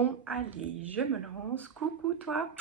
Bon, allez, je me lance. Coucou toi.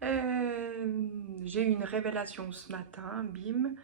J'ai eu une révélation ce matin, bim.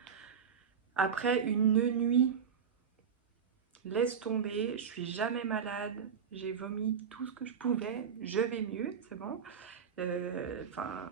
Après une nuit, laisse tomber, je suis jamais malade. J'ai vomi tout ce que je pouvais. Je vais mieux, c'est bon. Enfin,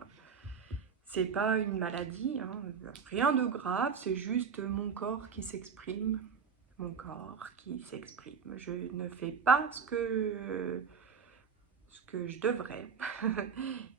c'est pas une maladie, hein, rien de grave, c'est juste mon corps qui s'exprime. Mon corps qui s'exprime. Je ne fais pas ce que je devrais.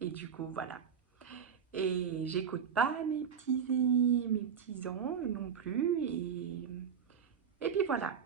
Et du coup, voilà. Et j'écoute pas mes petits anges non plus. Et puis voilà.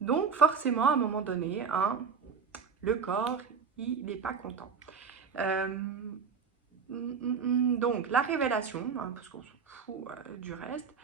Donc forcément, à un moment donné, hein, le corps, il n'est pas content. Euh, donc la révélation, hein, parce qu'on s'en fout du reste.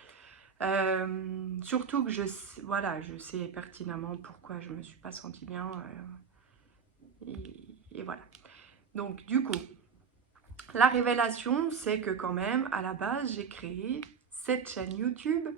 Surtout que voilà, je sais pertinemment pourquoi je me suis pas sentie bien. Et voilà. Donc du coup, la révélation, c'est que quand même, à la base, j'ai créé cette chaîne YouTube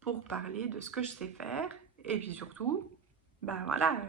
pour parler de ce que je sais faire. Et puis surtout, ben voilà,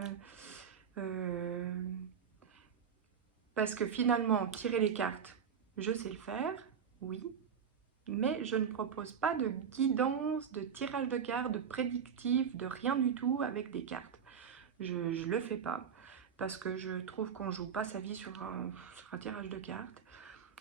parce que finalement, tirer les cartes, je sais le faire, oui, mais je ne propose pas de guidance, de tirage de cartes, de prédictif, de rien du tout avec des cartes. Je ne le fais pas, parce que je trouve qu'on ne joue pas sa vie sur un tirage de cartes.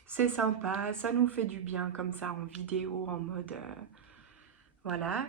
C'est sympa, ça nous fait du bien comme ça en vidéo, en mode... voilà.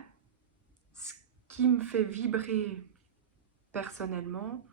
Ce qui me fait vibrer personnellement,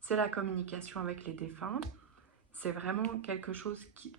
c'est la communication avec les défunts. C'est vraiment quelque chose qui,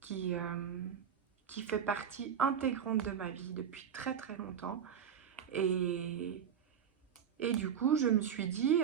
qui fait partie intégrante de ma vie depuis très très longtemps. Et du coup, je me suis dit,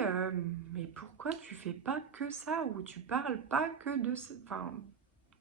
mais pourquoi tu fais pas que ça, ou tu parles pas que de ça, enfin,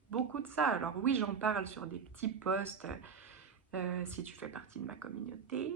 beaucoup de ça. Alors oui, j'en parle sur des petits posts, si tu fais partie de ma communauté.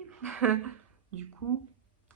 Du coup,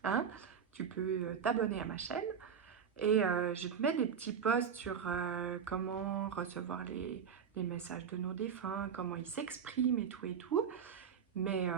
hein, tu peux t'abonner à ma chaîne. Et je te mets des petits posts sur comment recevoir les messages de nos défunts, comment ils s'expriment et tout et tout. Mais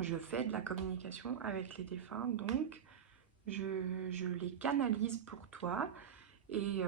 je fais de la communication avec les défunts, donc je les canalise pour toi. Et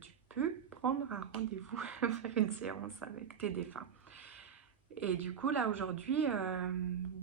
tu peux prendre un rendez-vous, faire une séance avec tes défunts. Et du coup, là, aujourd'hui,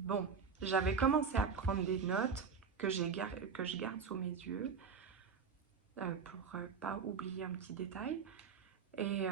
bon, j'avais commencé à prendre des notes que je garde sous mes yeux pour pas oublier un petit détail. Et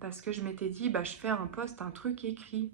parce que je m'étais dit, bah, je fais un post, un truc écrit.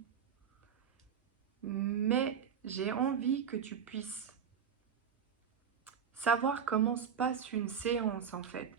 Mais j'ai envie que tu puisses savoir comment se passe une séance, en fait.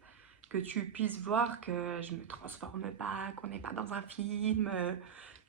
Que tu puisses voir que je me transforme pas, qu'on n'est pas dans un film,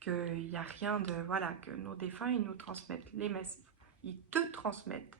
qu'il n'y a rien de... Voilà, que nos défunts, ils nous transmettent les messages. Ils te transmettent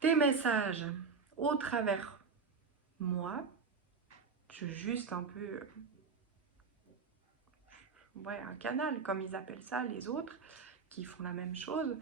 tes messages au travers moi. Je suis juste un peu... ouais, un canal, comme ils appellent ça, les autres, qui font la même chose.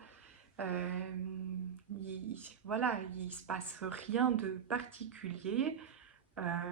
Voilà, il se passe rien de particulier.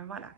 Voilà.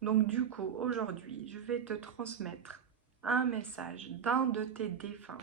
Donc du coup, aujourd'hui, je vais te transmettre un message d'un de tes défunts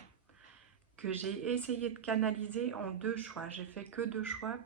que j'ai essayé de canaliser en 2 choix. J'ai fait que 2 choix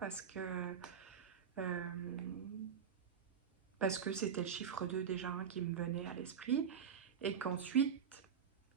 euh, parce que c'était le chiffre 2 déjà qui me venait à l'esprit. Et qu'ensuite,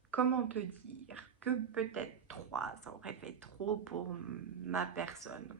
comment te dire que peut-être 3, ça aurait fait trop pour ma personne.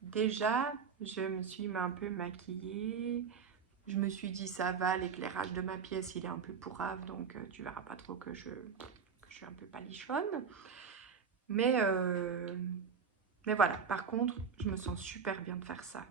Déjà, je me suis un peu maquillée. Je me suis dit, ça va, l'éclairage de ma pièce, il est un peu pourrave, donc tu verras pas trop que je suis un peu palichonne. Mais voilà, par contre, je me sens super bien de faire ça.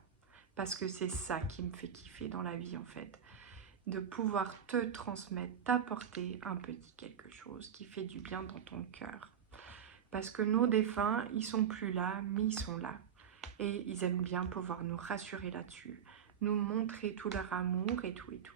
Parce que c'est ça qui me fait kiffer dans la vie, en fait. De pouvoir te transmettre, t'apporter un petit quelque chose qui fait du bien dans ton cœur. Parce que nos défunts, ils sont plus là, mais ils sont là. Et ils aiment bien pouvoir nous rassurer là-dessus, nous montrer tout leur amour et tout et tout.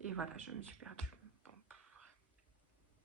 Et voilà, je me suis perdue. Bon,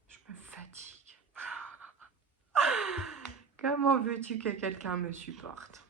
je me fatigue. Comment veux-tu que quelqu'un me supporte?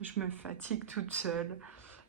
Je me fatigue toute seule,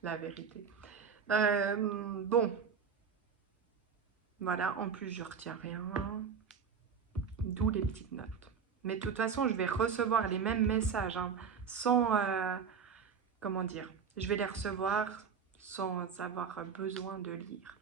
la vérité. Bon, voilà, en plus je retiens rien, d'où les petites notes. Mais de toute façon, je vais recevoir les mêmes messages, hein, sans, comment dire, je vais les recevoir sans avoir besoin de lire.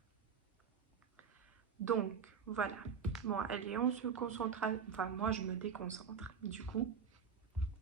Donc, voilà. Bon, allez, on se concentre, enfin, moi, je me déconcentre, du coup.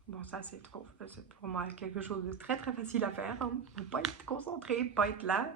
Bon, ça, c'est pour moi quelque chose de très, très facile à faire, hein. Ne pas être concentré, pas être là.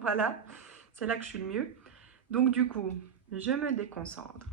Voilà, c'est là que je suis le mieux. Donc, du coup, je me déconcentre.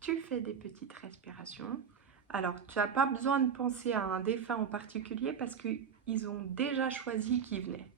Tu fais des petites respirations. Alors, tu n'as pas besoin de penser à un défunt en particulier parce qu'ils ont déjà choisi qui venait.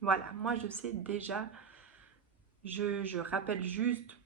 Voilà, moi je sais déjà, je rappelle juste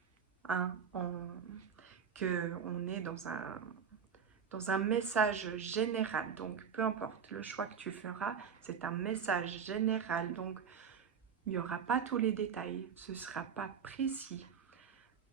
hein, qu'on est dans un message général. Donc, peu importe le choix que tu feras, c'est un message général. Donc, il n'y aura pas tous les détails, ce ne sera pas précis.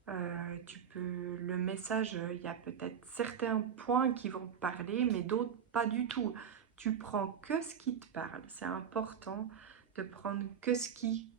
Le message, il y a peut-être certains points qui vont te parler, mais d'autres pas du tout. Tu prends que ce qui te parle. C'est important de prendre que ce qui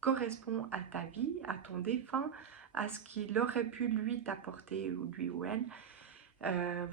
correspond à ta vie, à ton défunt, à ce qu'il aurait pu lui t'apporter, ou lui ou elle.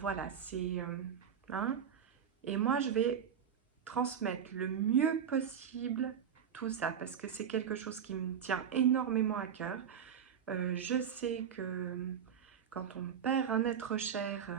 Voilà, c'est... hein. Et moi, je vais transmettre le mieux possible tout ça, parce que c'est quelque chose qui me tient énormément à cœur. Je sais que quand on perd un être cher,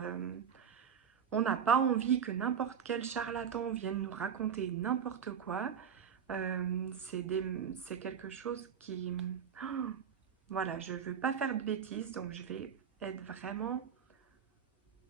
on n'a pas envie que n'importe quel charlatan vienne nous raconter n'importe quoi. C'est quelque chose qui... Oh, voilà, je ne veux pas faire de bêtises, donc je vais être vraiment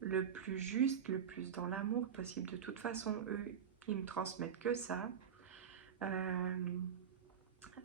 le plus juste, le plus dans l'amour possible. De toute façon, eux, ils me transmettent que ça.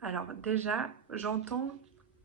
Alors déjà, j'entends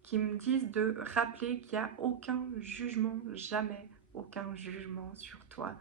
qu'ils me disent de rappeler qu'il n'y a aucun jugement, jamais aucun jugement sur toi,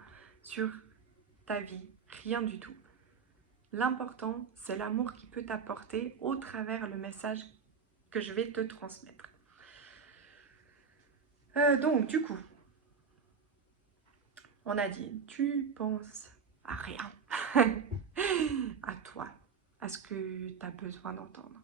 sur ta vie, rien du tout. L'important, c'est l'amour qui peut t'apporter au travers le message que je vais te transmettre. Donc, du coup, on a dit, tu penses à rien, à toi, à ce que tu as besoin d'entendre.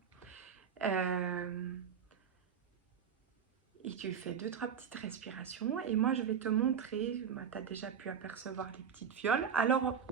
Et tu fais 2-3 petites respirations et moi je vais te montrer, tu as déjà pu apercevoir les petites fioles. Alors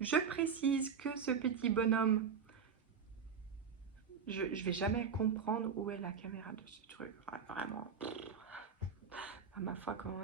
je précise que ce petit bonhomme, je vais jamais comprendre où est la caméra de ce truc, vraiment. À ma foi, comme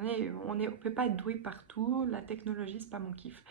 on peut pas être doué partout, la technologie c'est pas mon kiff.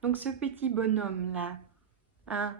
Donc ce petit bonhomme là, hein,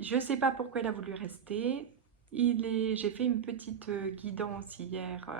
je sais pas pourquoi il a voulu rester. J'ai fait une petite guidance hier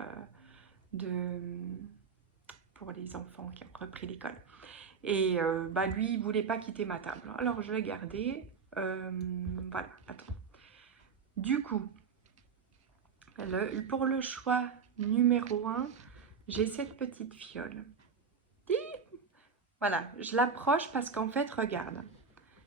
pour les enfants qui ont repris l'école. Et lui, il voulait pas quitter ma table. Alors je l'ai gardé. Voilà, attends. Du coup, pour le choix numéro 1, j'ai cette petite fiole. Voilà, je l'approche parce qu'en fait, regarde,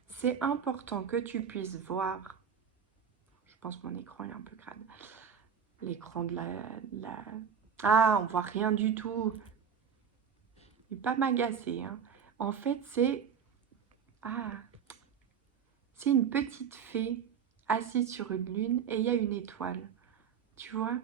c'est important que tu puisses voir. Je pense que mon écran est un peu crade. L'écran de la... Ah, on voit rien du tout. Il n'est pas m'agacer. Hein. En fait, c'est... Ah, c'est une petite fée assise sur une lune et il y a une étoile. Tu vois?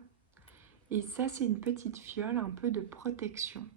Et ça, c'est une petite fiole un peu de protection.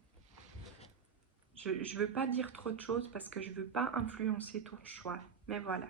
Je ne veux pas dire trop de choses parce que je ne veux pas influencer ton choix. Mais voilà.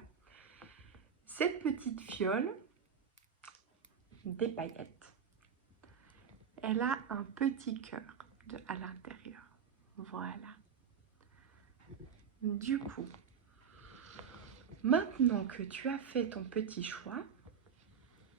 Cette petite fiole, des paillettes, elle a un petit cœur à l'intérieur. Voilà. Du coup, maintenant que tu as fait ton petit choix,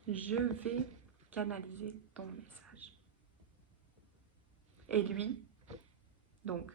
je vais canaliser ton message. Et lui, donc,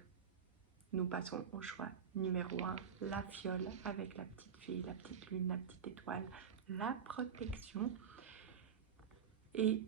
nous passons au choix numéro 1, la fiole avec la petite fée, la petite lune, la petite étoile, la protection. Et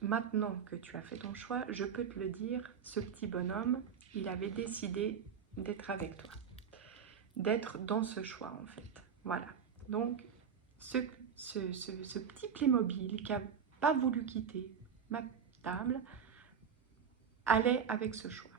maintenant que tu as fait ton choix, je peux te le dire, ce petit bonhomme, il avait décidé d'être avec toi, d'être dans ce choix en fait. Voilà. Donc, ce petit Playmobil qui n'a pas voulu quitter ma table allait avec ce choix.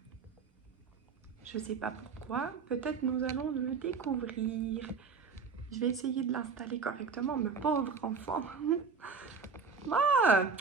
Je ne sais pas pourquoi, peut-être nous allons le découvrir. Je vais essayer de l'installer correctement, me pauvre enfant. Ah,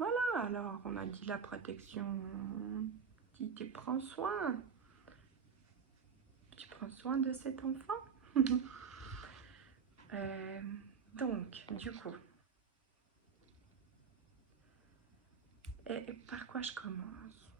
Voilà, alors on a dit la protection, tu prends soin. Tu prends soin de cet enfant. Euh, donc, du coup, et par quoi je commence?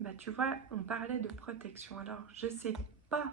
Bah, tu vois, on parlait de protection. Alors, je sais pas.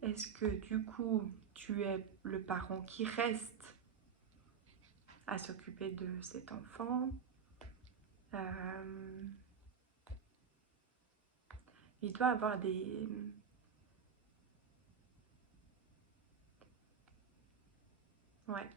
Est-ce que du coup, tu es le parent qui reste à s'occuper de cet enfant? Euh, il doit avoir des... Ouais,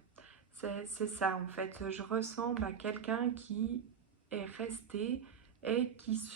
c'est ça en fait. Je ressemble à quelqu'un qui est resté et qui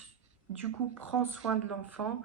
du coup prend soin de l'enfant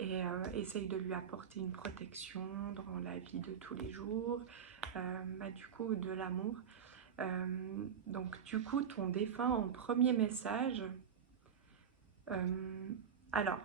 et essaye de lui apporter une protection dans la vie de tous les jours, bah, du coup de l'amour. Donc du coup ton défunt en premier message, euh, alors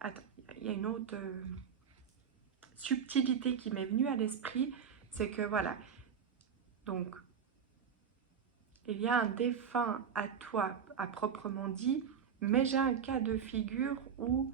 attends, il y a une autre subtilité qui m'est venue à l'esprit, c'est que voilà, donc il y a un défunt à toi à proprement dit, mais j'ai un cas de figure où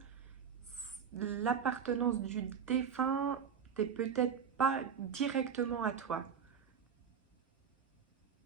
l'appartenance du défunt n'est peut-être pas directement à toi.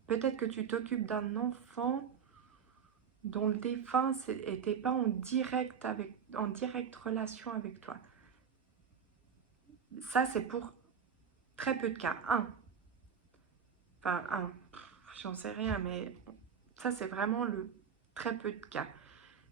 Peut-être que tu t'occupes d'un enfant dont le défunt n'était pas en directe relation avec toi. Ça, c'est pour très peu de cas. Un, j'en sais rien, mais ça, c'est vraiment le très peu de cas.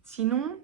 Sinon,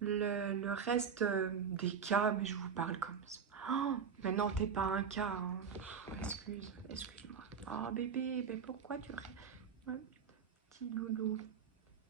le reste des cas, mais je vous parle comme ça. Oh, mais non, t'es pas un cas. Hein. Excuse-moi. Oh bébé, mais pourquoi tu... Ouais, petit loulou,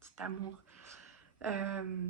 petit amour. Euh,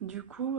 du coup,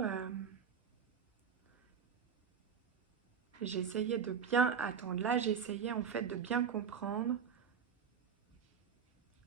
j'essayais de bien attendre. Là, j'essayais en fait de bien comprendre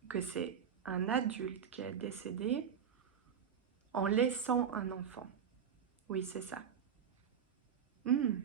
que c'est un adulte qui est décédé en laissant un enfant. Oui, c'est ça. Hmm.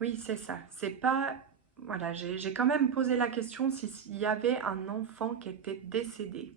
Oui, c'est ça. C'est pas... Voilà, j'ai quand même posé la question s'il y avait un enfant qui était décédé.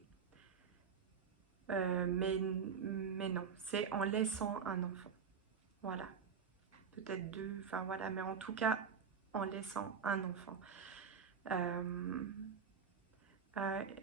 Mais non, c'est en laissant un enfant. Voilà. Peut-être deux, enfin voilà, mais en tout cas, en laissant un enfant. Euh,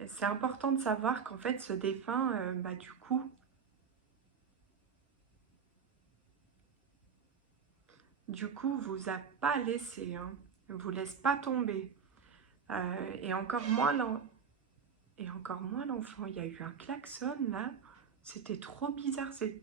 c'est important de savoir qu'en fait, ce défunt, bah, du coup, vous a pas laissé, hein, vous laisse pas tomber. Et encore moins l'enfant. Il y a eu un klaxon là, c'était trop bizarre. C'est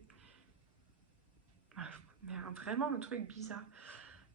mais vraiment un truc bizarre.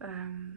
Euh,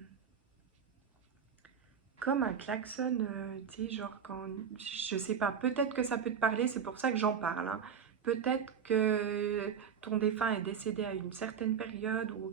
Comme un klaxon, tu sais, genre quand, je sais pas, peut-être que ça peut te parler, c'est pour ça que j'en parle. Hein. Peut-être que ton défunt est décédé à une certaine période où,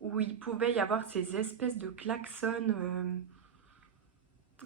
où il pouvait y avoir ces espèces de klaxons,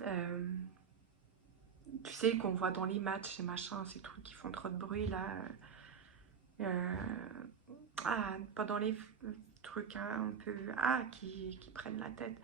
euh, tu sais, qu'on voit dans les matchs, ces machins, ces trucs qui font trop de bruit là. Euh, pas dans les trucs hein, un peu qui prennent la tête.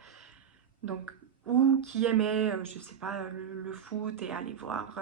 Donc, ou qui aimait, je sais pas, le foot et aller voir.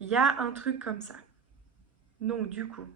Il y a un truc comme ça. Donc, du coup,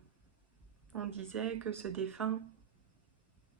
on disait que ce défunt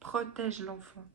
protège l'enfant,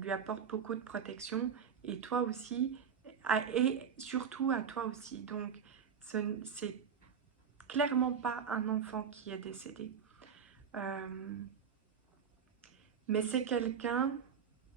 lui apporte beaucoup de protection, et toi aussi, et surtout à toi aussi. Donc, c'est clairement pas un enfant qui est décédé. Mais c'est quelqu'un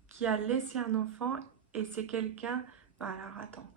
qui a laissé un enfant et c'est quelqu'un... Alors attends,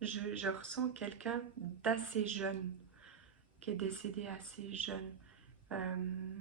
je ressens quelqu'un d'assez jeune, qui est décédé assez jeune. Euh,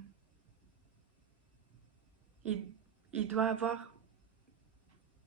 il, il doit avoir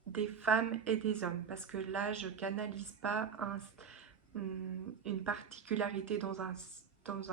des femmes et des hommes, parce que là, je canalise pas une particularité dans un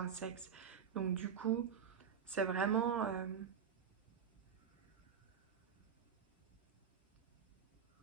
sexe. Donc du coup, c'est vraiment...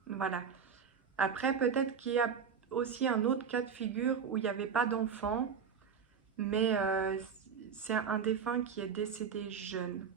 voilà. Après, peut-être qu'il y a aussi un autre cas de figure où il n'y avait pas d'enfant, mais c'est un défunt qui est décédé jeune.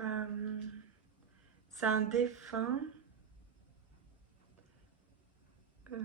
Euh, c'est un défunt. euh,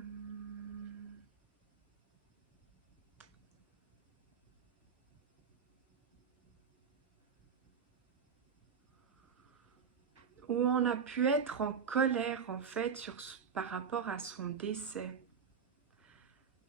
où on a pu être en colère en fait par rapport à son décès.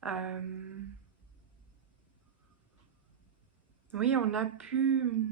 Euh, oui, on a pu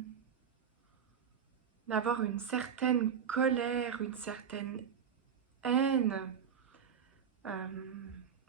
avoir une certaine colère, une certaine haine, euh,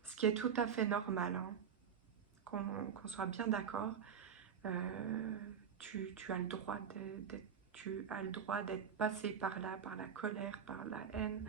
ce qui est tout à fait normal, hein, qu'on soit bien d'accord. Euh, tu as le droit tu as le droit d'être passé par là, par la colère, par la haine.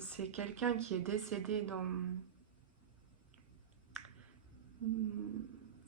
C'est quelqu'un qui est décédé dans...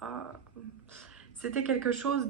Ah, c'était quelque chose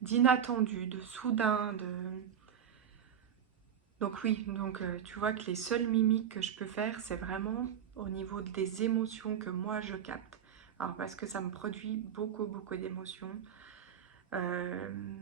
d'inattendu, de soudain, Donc oui, tu vois que les seules mimiques que je peux faire, c'est vraiment au niveau des émotions que moi je capte. Alors parce que ça me produit beaucoup, beaucoup d'émotions. Euh,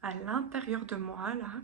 à l'intérieur de moi, là,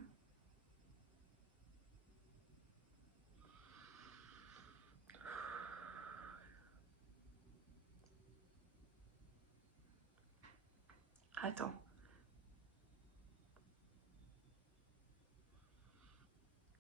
attends,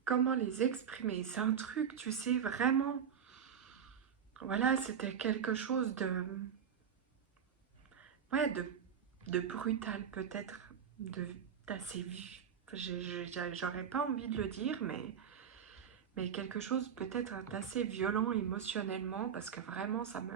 comment les exprimer? C'est un truc, tu sais, vraiment, voilà, c'était quelque chose ouais, de brutal peut-être, d'assez vif. J'aurais pas envie de le dire, mais quelque chose peut-être d'assez violent émotionnellement, parce que vraiment, ça me...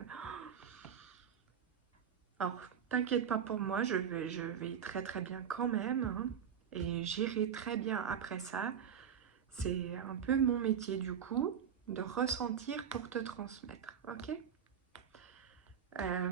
Alors, t'inquiète pas pour moi, je vais très très bien quand même, hein, et j'irai très bien après ça. C'est un peu mon métier du coup, de ressentir pour te transmettre, ok? euh,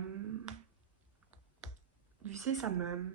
Tu sais, ça me...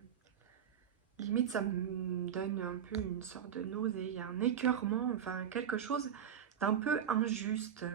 Limite, ça me donne un peu une sorte de nausée, il y a un écœurement, enfin quelque chose d'un peu injuste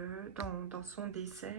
dans son décès,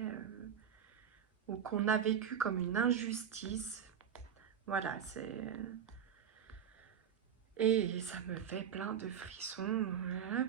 ou qu'on a vécu comme une injustice. Voilà, c'est... Et ça me fait plein de frissons. Ouais.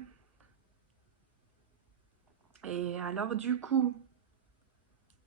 Et alors du coup,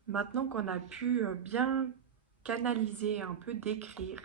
maintenant qu'on a pu bien canaliser, un peu décrire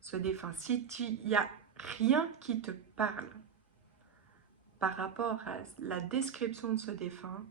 ce défunt, si il n'y a rien qui te parle par rapport à la description de ce défunt,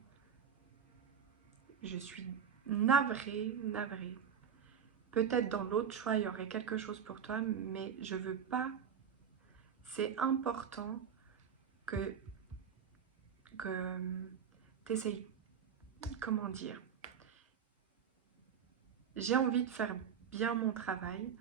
je suis navrée, navrée. Peut-être dans l'autre choix, il y aurait quelque chose pour toi, mais je veux pas. C'est important que, que tu essayes, comment dire, j'ai envie de faire bien mon travail,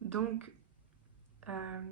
donc euh,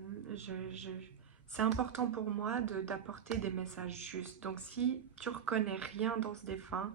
c'est important pour moi d'apporter des messages justes. Donc si tu reconnais rien dans ce défunt,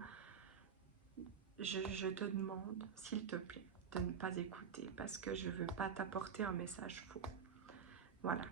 je te demande, s'il te plaît, de ne pas écouter, parce que je ne veux pas t'apporter un message faux. Voilà.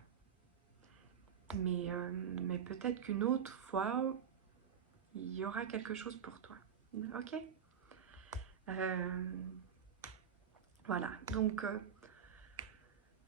Mais peut-être qu'une autre fois, il y aura quelque chose pour toi. Ok. euh, Voilà. Donc,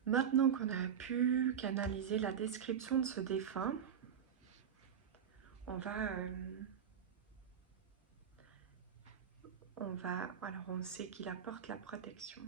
maintenant qu'on a pu canaliser la description de ce défunt, on va... alors on sait qu'il apporte la protection.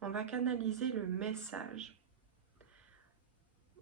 On va canaliser le message.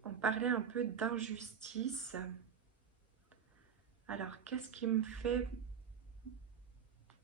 On parlait un peu d'injustice. Alors, qu'est-ce qui me fait...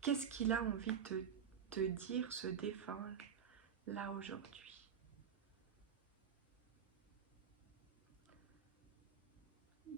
Qu'est-ce qu'il a envie de te dire, ce défunt, là, aujourd'hui?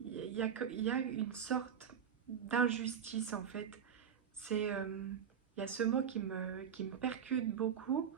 Il y a une sorte d'injustice, en fait. Il y a ce mot qui me percute beaucoup,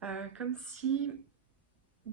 comme si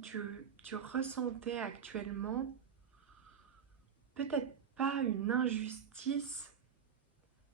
tu ressentais actuellement, peut-être pas une injustice,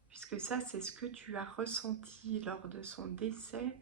puisque ça, c'est ce que tu as ressenti lors de son décès,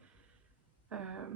euh,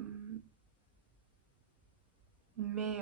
mais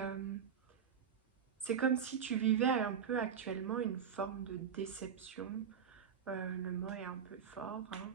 c'est comme si tu vivais un peu actuellement une forme de déception, le mot est un peu fort, hein.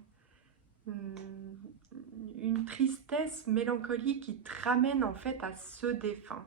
Une tristesse, mélancolie qui te ramène en fait à ce défunt,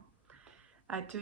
à te...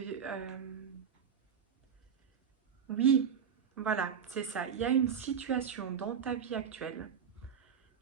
oui, voilà, c'est ça. Il y a une situation dans ta vie actuelle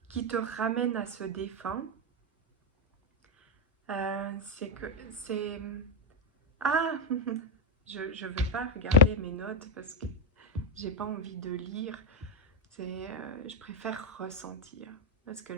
qui te ramène à ce défunt. C'est que... C'est... Ah je veux pas regarder mes notes parce que j'ai pas envie de lire. Je préfère ressentir. Parce que...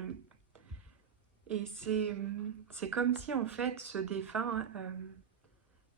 Et c'est comme si en fait ce défunt,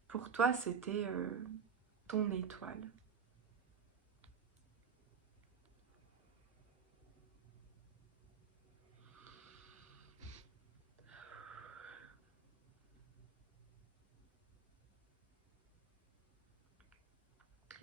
pour toi, c'était ton étoile.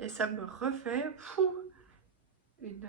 Et ça me refait une,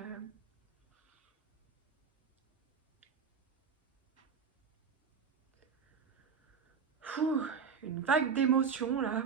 fou, une vague d'émotions là.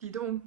Dis donc.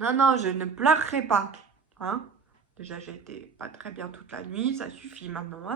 Non, non, je ne pleurerai pas. Hein? Déjà, j'ai été pas très bien toute la nuit, ça suffit maintenant.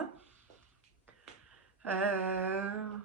Hein?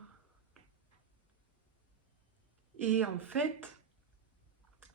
Et en fait,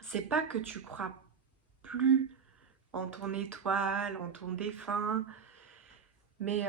c'est pas que tu crois plus en ton étoile, en ton défunt, mais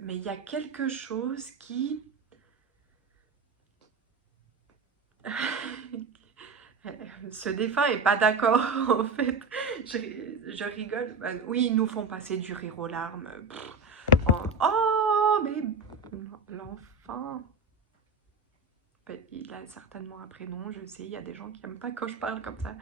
il y a quelque chose qui... Ce défunt est pas d'accord, en fait. Je rigole. Oui, ils nous font passer du rire aux larmes. Oh, mais l'enfant... Il a certainement un prénom, je sais, il y a des gens qui n'aiment pas quand je parle comme ça.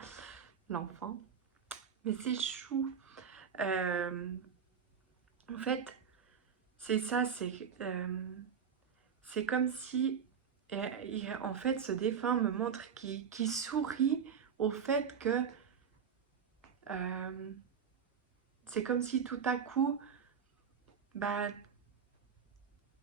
L'enfant. Mais c'est chou. En fait, c'est ça, c'est comme si... en fait, ce défunt me montre qu'il sourit au fait que... c'est comme si tout à coup, bah,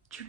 tu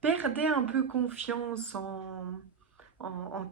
perdais un peu confiance en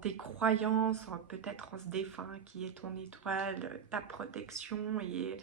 tes croyances, peut-être en ce défunt qui est ton étoile, ta protection, et,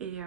et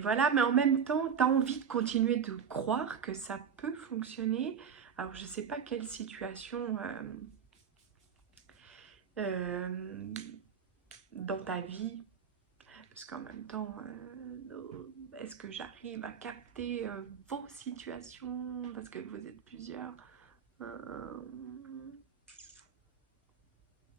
voilà. Mais en même temps, tu as envie de continuer de croire que ça peut fonctionner. Alors, je ne sais pas quelle situation dans ta vie, parce qu'en même temps, est-ce que j'arrive à capter vos situations, parce que vous êtes plusieurs.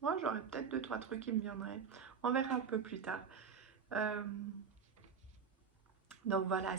Moi, j'aurais peut-être 2-3 trucs qui me viendraient. On verra un peu plus tard. Donc voilà,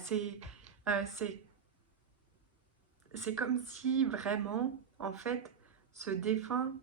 euh, c'est c'est comme si vraiment, en fait, ce défunt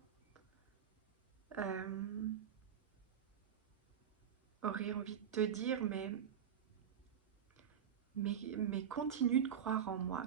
aurait envie de te dire, mais continue de croire en moi.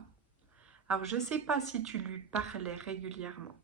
Alors, je ne sais pas si tu lui parlais régulièrement.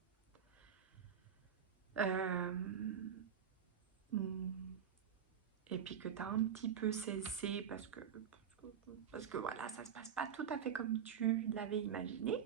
Et puis que tu as un petit peu cessé parce que voilà, ça ne se passe pas tout à fait comme tu l'avais imaginé.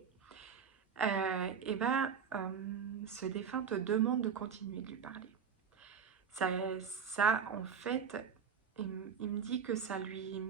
Et ben, ce défunt te demande de continuer de lui parler. Ça en fait, il me dit que ça lui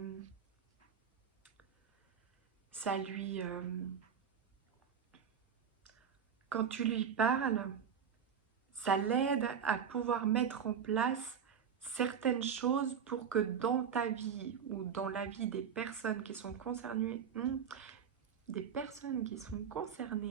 quand tu lui parles, ça l'aide à pouvoir mettre en place certaines choses pour que dans ta vie ou dans la vie des personnes qui sont concernées,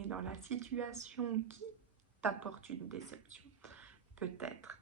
dans la situation qui t'apporte une déception, peut-être,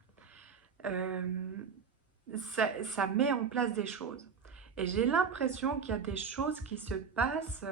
ça met en place des choses. Et j'ai l'impression qu'il y a des choses qui se passent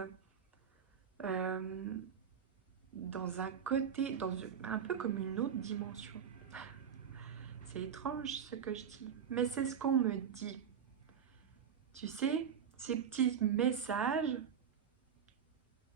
dans un côté, un peu comme une autre dimension. C'est étrange ce que je dis, mais c'est ce qu'on me dit. Tu sais, ces petits messages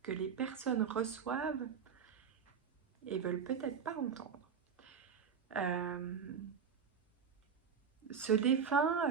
que les personnes reçoivent et veulent peut-être pas entendre. Ce défunt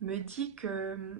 me dit que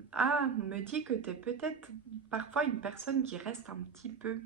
tu es peut-être parfois une personne qui reste un petit peu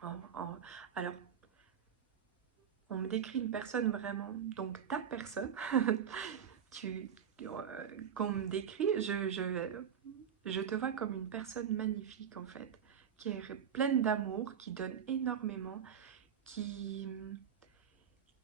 alors on me décrit une personne vraiment, donc ta personne, tu, qu'on me décrit, je te vois comme une personne magnifique en fait, qui est pleine d'amour, qui donne énormément, qui,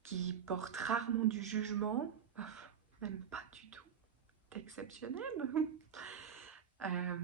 qui porte rarement du jugement, même pas du tout, t'es exceptionnel. Euh,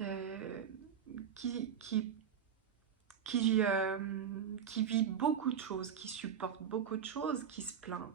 euh, qui, qui, qui qui vit beaucoup de choses, qui supporte beaucoup de choses, qui se plaint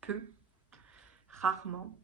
peu, rarement,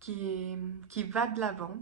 qui va de l'avant,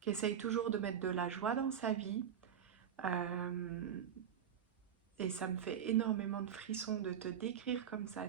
qui essaye toujours de mettre de la joie dans sa vie. Euh, et ça me fait énormément de frissons de te décrire comme ça.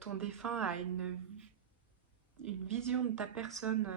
Ton défunt a une vision de ta personne.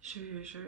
Je, je,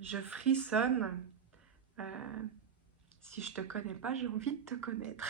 je frissonne. Euh, Si je te connais pas, j'ai envie de te connaître.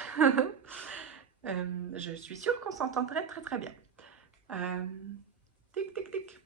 Je suis sûre qu'on s'entendrait très très bien. Euh, tic tic tic.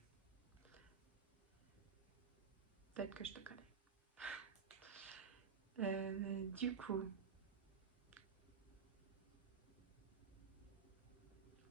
Peut-être que je te connais. Du coup,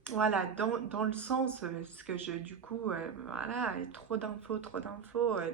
voilà, dans le sens, parce que du coup, voilà, trop d'infos,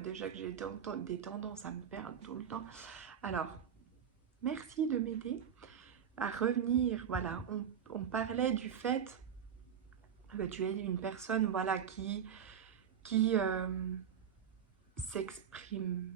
déjà que j'ai des tendances à me perdre tout le temps. Alors, merci de m'aider à revenir. Voilà, on parlait du fait que tu es une personne, voilà, qui s'exprime,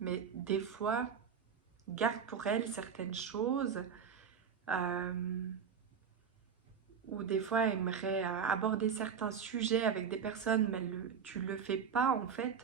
mais des fois garde pour elle certaines choses, euh, ou des fois aimerait aborder certains sujets avec des personnes, mais tu le fais pas en fait,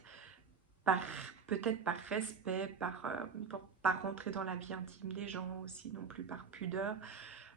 par peut-être par respect, pour pas rentrer dans la vie intime des gens aussi, non plus par pudeur.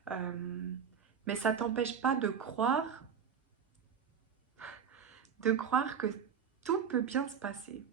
Euh, mais ça t'empêche pas de croire que tout peut bien se passer.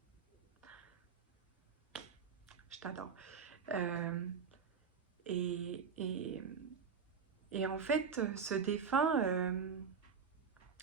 Je t'adore. Euh, et, et en fait, ce défunt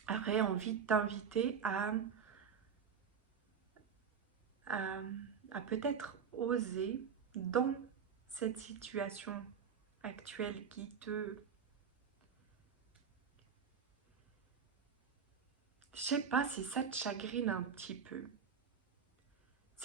aurait envie de t'inviter à, à peut-être oser dans cette situation actuelle qui te... Je sais pas si ça te chagrine un petit peu.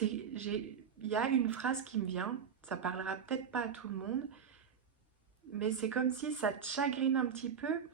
Il y a une phrase qui me vient, ça parlera peut-être pas à tout le monde, mais c'est comme si ça te chagrine un petit peu.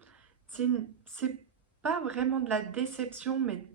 C'est pas vraiment de la déception, mais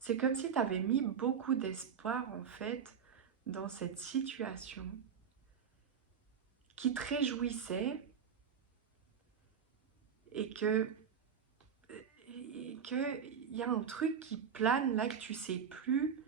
c'est comme si tu avais mis beaucoup d'espoir en fait dans cette situation qui te réjouissait et il y a un truc qui plane là que tu sais plus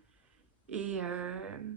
et, euh,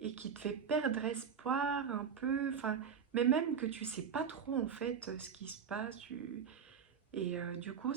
et qui te fait perdre espoir un peu, enfin, mais même que tu sais pas trop en fait ce qui se passe. Du coup,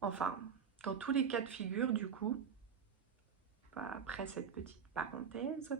enfin, dans tous les cas de figure, du coup, après cette petite parenthèse,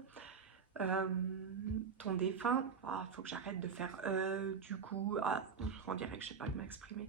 Euh, ton défunt, faut que j'arrête de faire du coup, on dirait que je sais pas m'exprimer,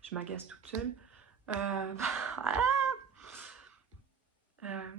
je m'agace toute seule. Euh, euh,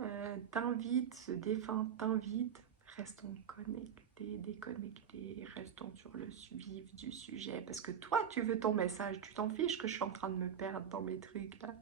euh, T'invite, ce défunt t'invite, restons connectés, déconnectés, restons sur le vif du sujet, parce que toi tu veux ton message, tu t'en fiches que je suis en train de me perdre dans mes trucs là.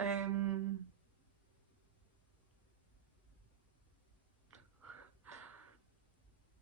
Euh,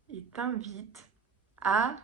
il t'invite à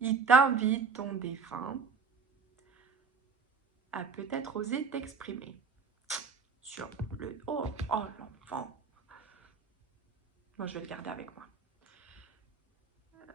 Il t'invite, ton défunt, à peut-être oser t'exprimer sur le... Oh, oh l'enfant. Moi, je vais le garder avec moi.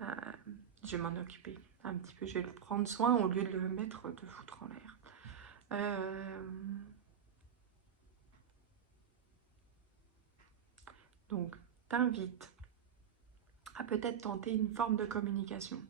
Euh, je vais m'en occuper un petit peu. Je vais le prendre soin au lieu de le mettre, de foutre en l'air. Donc, t'invite à peut-être tenter une forme de communication.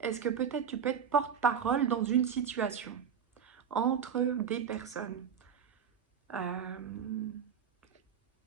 Est-ce que peut-être tu peux être porte-parole dans une situation entre des personnes?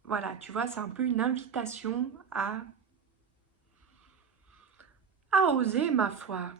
Voilà, tu vois, c'est un peu une invitation à oser, ma foi.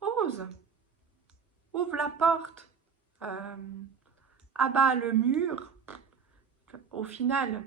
Ose, ouvre la porte, abat le mur. Au final,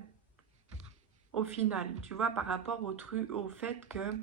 tu vois, par rapport au fait que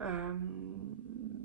euh,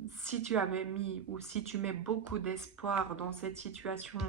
si tu avais mis ou si tu mets beaucoup d'espoir dans cette situation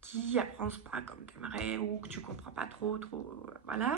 qui avance pas comme tu aimerais ou que tu comprends pas trop, voilà,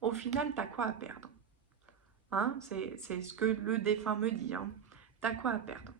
au final, tu as quoi à perdre, hein? C'est ce que le défunt me dit, hein. Tu as quoi à perdre?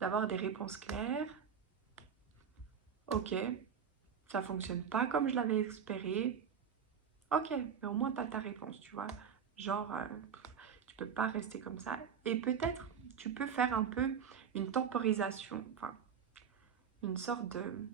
D'avoir des réponses claires. Ok, ça fonctionne pas comme je l'avais espéré. Ok, mais au moins tu as ta réponse, tu vois. Genre, tu peux pas rester comme ça. Et peut-être tu peux faire un peu une temporisation, enfin, une sorte de,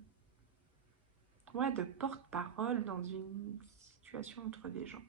ouais, de porte-parole dans une situation entre des gens.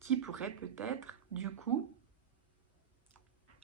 Qui pourrait peut-être, du coup,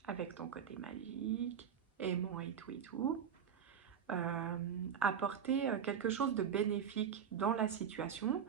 avec ton côté magique, aimant et tout, apporter quelque chose de bénéfique dans la situation.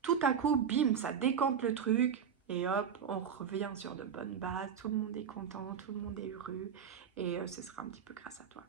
Tout à coup, bim, ça décante le truc, et hop, on revient sur de bonnes bases, tout le monde est content, tout le monde est heureux, et ce sera un petit peu grâce à toi.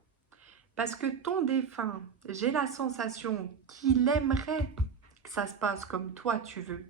Parce que ton défunt, j'ai la sensation qu'il aimerait que ça se passe comme toi tu veux,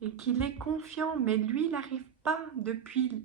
et qu'il est confiant, mais lui, il n'arrive pas depuis...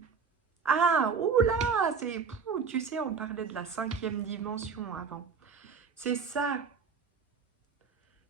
Ah, oula, c'est... Tu sais, on parlait de la 5e dimension avant. C'est ça.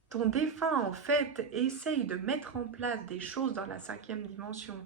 Ton défunt, en fait, essaye de mettre en place des choses dans la 5e dimension.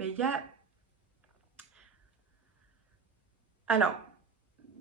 Mais il y a... Alors,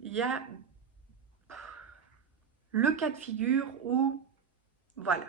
il y a le cas de figure où, voilà,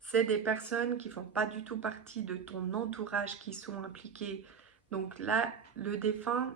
c'est des personnes qui ne font pas du tout partie de ton entourage qui sont impliquées. Donc là, le défunt,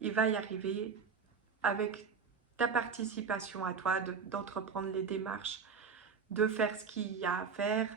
il va y arriver avec ta participation à toi, d'entreprendre les démarches, de faire ce qu'il y a à faire.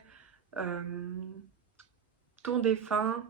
Ton défunt,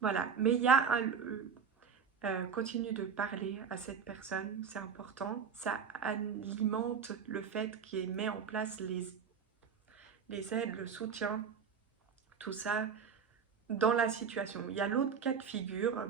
voilà. Mais il y a un... continue de parler à cette personne, c'est important. Ça alimente le fait qu'il met en place les aides, le soutien, tout ça dans la situation. Il y a l'autre cas de figure,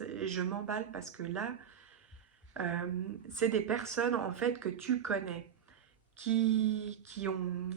je m'emballe parce que là, c'est des personnes en fait que tu connais, qui ont...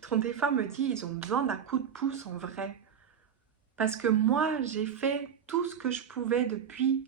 Ton défunt me dit, ils ont besoin d'un coup de pouce en vrai. Parce que moi, j'ai fait tout ce que je pouvais depuis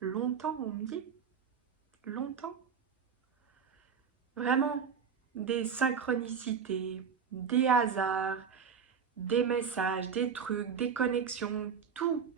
longtemps, on me dit. Longtemps. Vraiment, des synchronicités, des hasards, des messages, des trucs, des connexions, tout.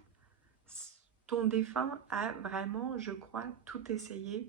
Ton défunt a vraiment, je crois, tout essayé.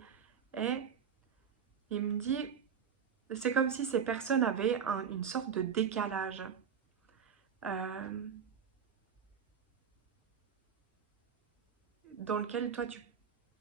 Et il me dit, c'est comme si ces personnes avaient une sorte de décalage. Dans lequel toi, tu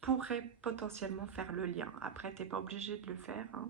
pourrais potentiellement faire le lien. Après, tu n'es pas obligé de le faire. Hein.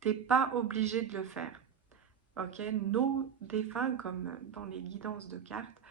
Tu n'es pas obligé de le faire. Ok, nos défunts, comme dans les guidances de cartes,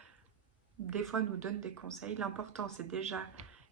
des fois nous donnent des conseils. L'important, c'est déjà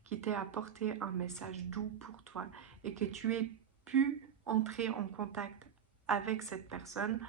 qu'ils t'aient apporté un message doux pour toi et que tu aies pu entrer en contact avec cette personne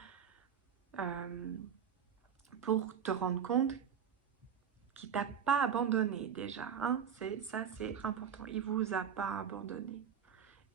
pour te rendre compte qu'il t'a pas abandonné déjà. Hein. Ça, c'est important. Il vous a pas abandonné.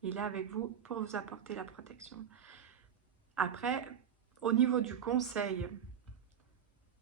Il est avec vous pour vous apporter la protection. Après, au niveau du conseil,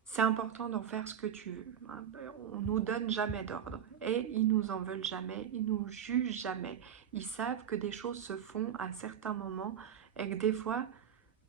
c'est important d'en faire ce que tu veux. Hein. On ne nous donne jamais d'ordre. Et ils nous en veulent jamais. Ils nous jugent jamais. Ils savent que des choses se font à certains moments et que des fois,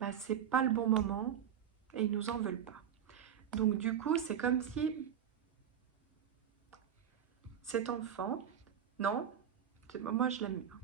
bah, c'est pas le bon moment et ils nous en veulent pas. Donc du coup, c'est comme si cet enfant, non, moi je l'aime bien.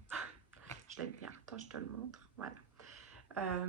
Je l'aime bien. Attends, je te le montre. Voilà.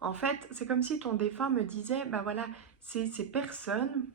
En fait, c'est comme si ton défunt me disait, bah voilà, c'est ces personnes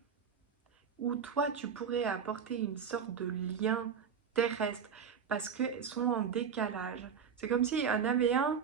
où toi, tu pourrais apporter une sorte de lien terrestre parce qu'elles sont en décalage. C'est comme s'il y en avait un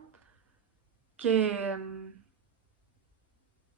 qui est...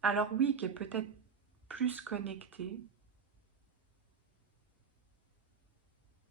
alors oui, qui est peut-être plus connecté.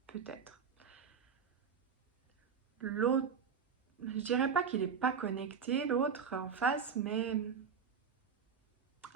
Peut-être. L'autre, je dirais pas qu'il n'est pas connecté, l'autre en face, mais...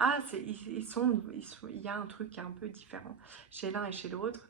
Ah, il y a un truc qui est un peu différent chez l'un et chez l'autre.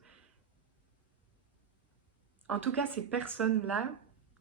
En tout cas, ces personnes-là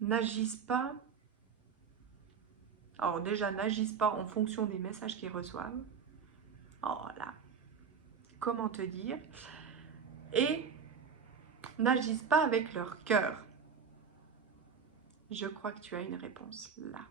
n'agissent pas, alors déjà, n'agissent pas en fonction des messages qu'ils reçoivent. Oh là, comment te dire? Et n'agissent pas avec leur cœur. Je crois que tu as une réponse là.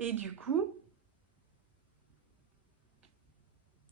Et du coup,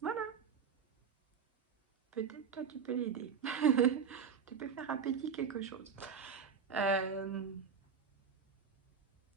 voilà, peut-être toi tu peux l'aider. Tu peux faire un petit quelque chose.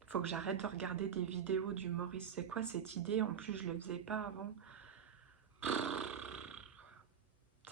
Faut que j'arrête de regarder des vidéos d'humoristes. C'est quoi cette idée? En plus, je le faisais pas avant.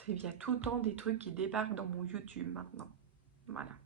Il y a tout le temps des trucs qui débarquent dans mon YouTube maintenant. Voilà.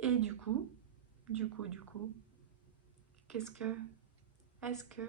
Et du coup, qu'est-ce que, est-ce que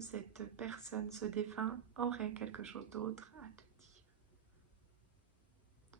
cette personne, ce défunt, aurait quelque chose d'autre à te dire?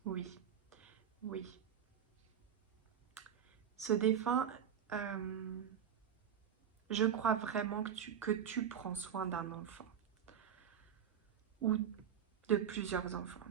Oui, oui. Ce défunt, je crois vraiment que tu prends soin d'un enfant ou de plusieurs enfants.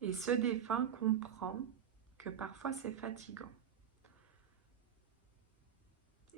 Et ce défunt comprend que parfois c'est fatigant.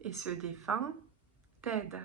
Et ce défunt t'aide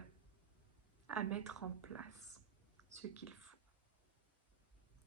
à mettre en place ce qu'il faut.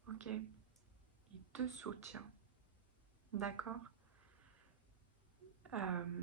Ok? Il te soutient. D'accord?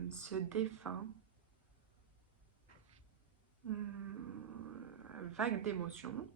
Ce défunt, vague d'émotions,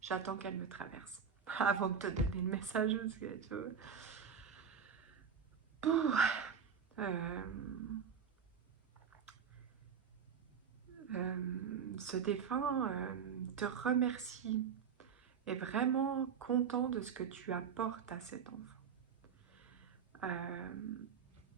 j'attends qu'elle me traverse avant de te donner le message parce que tu vois. Ce défunt te remercie, est vraiment content de ce que tu apportes à cet enfant.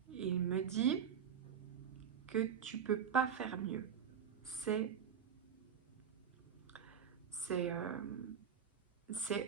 Il me dit que tu peux pas faire mieux. C'est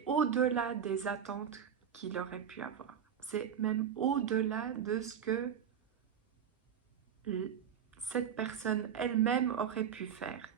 au-delà des attentes qu'il aurait pu avoir. C'est même au-delà de ce que cette personne elle-même aurait pu faire.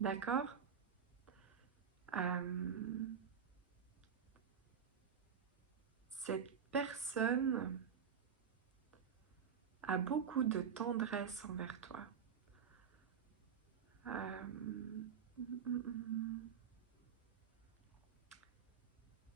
D'accord? Cette personne a beaucoup de tendresse envers toi.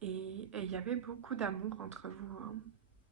Et il y avait beaucoup d'amour entre vous, hein.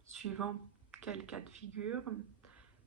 Suivant quel cas de figure,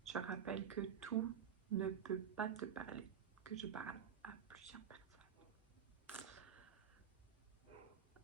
je rappelle que tout ne peut pas te parler, que je parle à plusieurs personnes.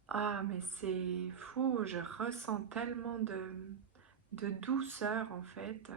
Ah, mais c'est fou, je ressens tellement de douceur en fait.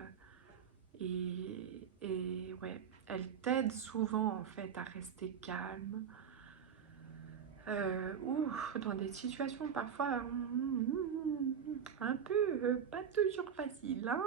Et ouais, elle t'aide souvent en fait à rester calme. Ou dans des situations parfois un peu pas toujours faciles, hein.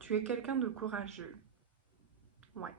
Tu es quelqu'un de courageux. Ouais.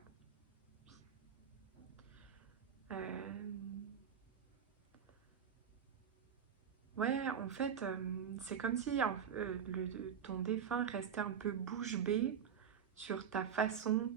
Ouais, en fait, c'est comme si ton défunt restait un peu bouche bée sur ta façon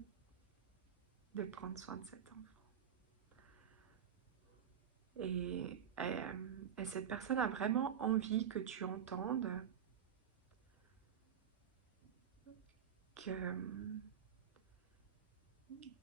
de prendre soin de cet enfant. Et cette personne a vraiment envie que tu entendes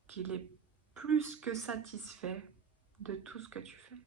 qu'il est plus que satisfait de tout ce que tu fais.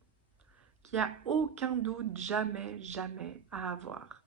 Qu'il n'y a aucun doute jamais, jamais à avoir.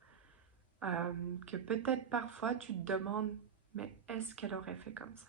Que peut-être parfois tu te demandes, mais est-ce qu'elle aurait fait comme ça?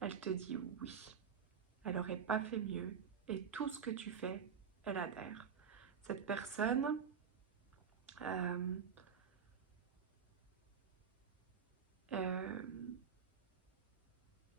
Elle te dit oui. Elle n'aurait pas fait mieux. Et tout ce que tu fais, elle adhère. Cette personne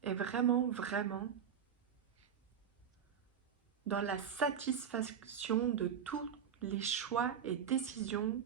est vraiment, vraiment dans la satisfaction de tous les choix et décisions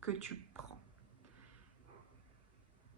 que tu prends.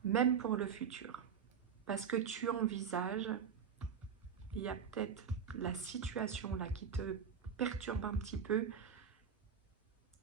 Même pour le futur. parce que tu envisages, il y a peut-être la situation là qui te perturbe un petit peu.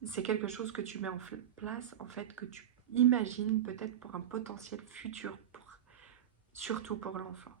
C'est quelque chose que tu mets en place, en fait, que tu imagines peut-être pour un potentiel futur, surtout pour l'enfant.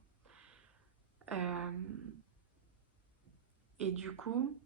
Et du coup,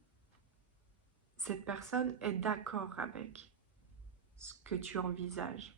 cette personne est d'accord avec ce que tu envisages.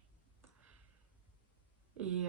Et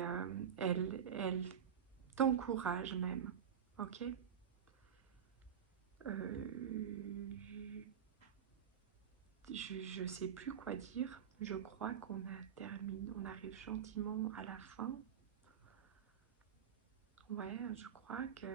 elle t'encourage même, ok? Je sais plus quoi dire. Je crois qu'on a terminé, on arrive gentiment à la fin. Ouais, je crois que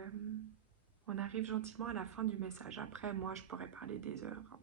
on arrive gentiment à la fin du message. Après, moi, je pourrais parler des heures.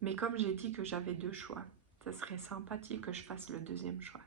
Mais comme j'ai dit que j'avais 2 choix, ça serait sympathique que je fasse le deuxième choix.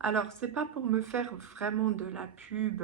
Alors, c'est pas pour me faire vraiment de la pub,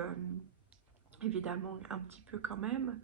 évidemment, un petit peu quand même.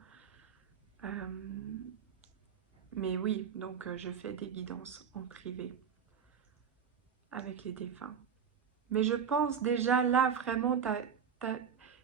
Mais oui, donc je fais des guidances en privé avec les défunts. Mais je pense déjà là, vraiment,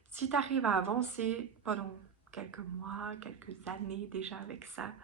si tu arrives à avancer pendant quelques mois, quelques années déjà avec ça,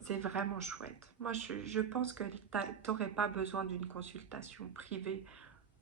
c'est vraiment chouette. Moi, je pense que tu n'aurais pas besoin d'une consultation privée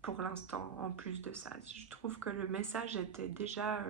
pour l'instant, en plus de ça. Je trouve que le message était déjà...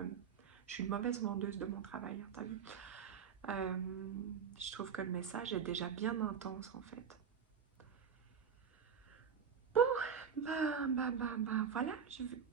je suis une mauvaise vendeuse de mon travail, hein, t'as vu. Je trouve que le message est déjà bien intense, en fait. Voilà,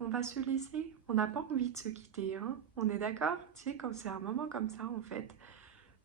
on va se laisser. On n'a pas envie de se quitter, hein. On est d'accord? Tu sais, quand c'est un moment comme ça, en fait,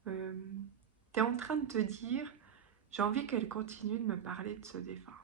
tu es en train de te dire, j'ai envie qu'elle continue de me parler de ce défunt.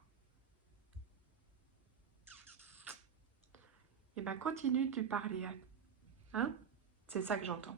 Et ben continue de lui parler, hein? C'est ça que j'entends.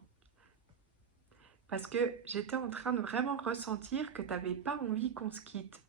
Parce que j'étais en train de vraiment ressentir que tu n'avais pas envie qu'on se quitte.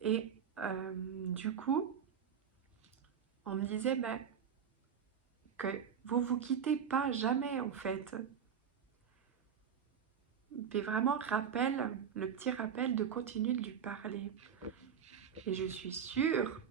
Et du coup, on me disait que vous vous quittez pas jamais en fait. Mais vraiment le petit rappel de continuer de lui parler. Et je suis sûre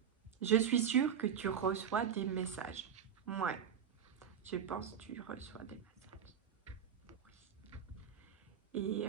que tu reçois des messages. Ouais, je pense que tu reçois des messages. Oui.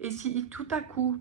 Et si tout à coup,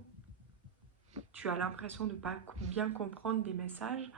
tu as l'impression de ne pas bien comprendre des messages,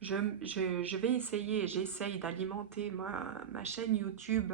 je vais essayer, j'essaye d'alimenter ma chaîne YouTube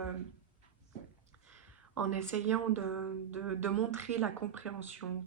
en essayant de montrer la compréhension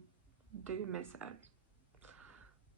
des messages.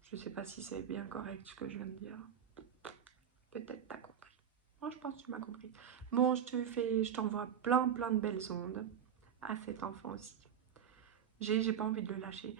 Je ne sais pas si c'est bien correct ce que je viens de dire. Peut-être t'as compris. Moi, je pense que tu m'as compris. Bon, je t'envoie plein de belles ondes à cet enfant aussi. J'ai pas envie de le lâcher.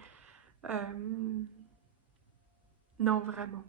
Non, vraiment.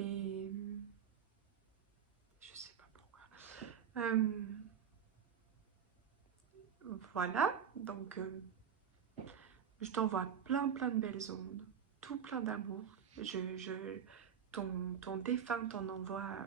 Et je sais pas pourquoi. Voilà, donc je t'envoie plein de belles ondes, tout plein d'amour. Ton défunt t'en envoie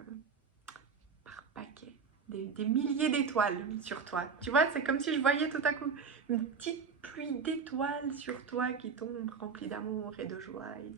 par paquet, des milliers d'étoiles sur toi. Tu vois, c'est comme si je voyais tout à coup une petite pluie d'étoiles sur toi qui tombe, remplie d'amour et de joie et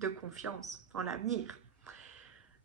de confiance en l'avenir.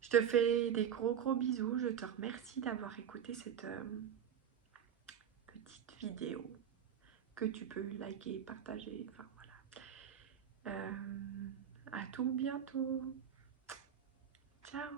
Je te fais des gros bisous. Je te remercie d'avoir écouté cette petite vidéo que tu peux liker, partager, enfin voilà. À tout bientôt. Ciao.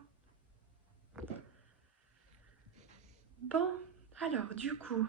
Bon, alors du coup,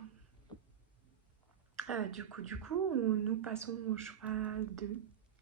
nous passons au choix de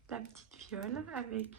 la petite fiole avec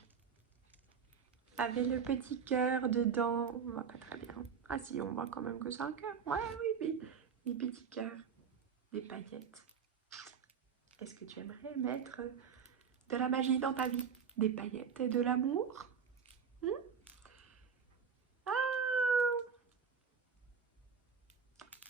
le petit cœur dedans. On voit pas très bien. Ah si, on voit quand même que c'est un cœur. Ouais, oui, les petits cœurs, des paillettes. Est-ce que tu aimerais mettre de la magie dans ta vie? Des paillettes et de l'amour? Ah,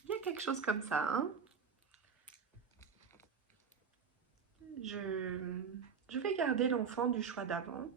il y a quelque chose comme ça, hein? Je vais garder l'enfant du choix d'avant.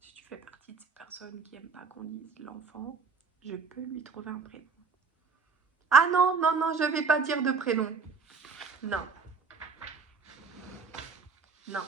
Si tu fais partie de ces personnes qui n'aiment pas qu'on dise l'enfant, je peux lui trouver un prénom. Ah non, je ne vais pas dire de prénom. Non. Non.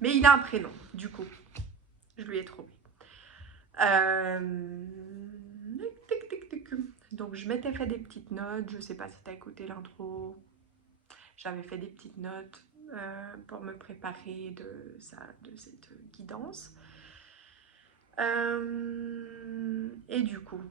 Mais il a un prénom, du coup. Je lui ai trouvé. Euh, tic, tic, tic, tic. Donc je m'étais fait des petites notes. Je sais pas si tu as écouté l'intro. J'avais fait des petites notes pour me préparer de cette guidance. Et du coup,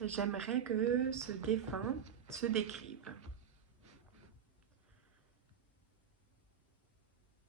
j'aimerais que ce défunt se décrive.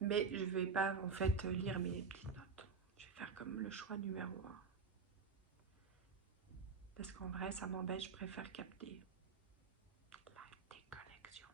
Mais je vais pas en fait lire mes petites notes. Je vais faire comme le choix numéro 1. Parce qu'en vrai, ça m'embête, je préfère capter la déconnexion.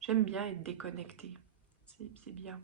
J'aime bien être déconnectée. C'est bien.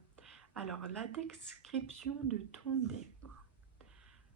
Alors, la description de ton défunt.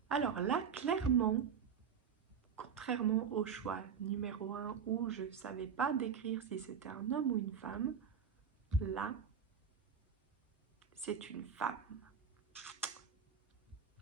Alors là, clairement, contrairement au choix numéro 1 où je ne savais pas décrire si c'était un homme ou une femme, là, c'est une femme.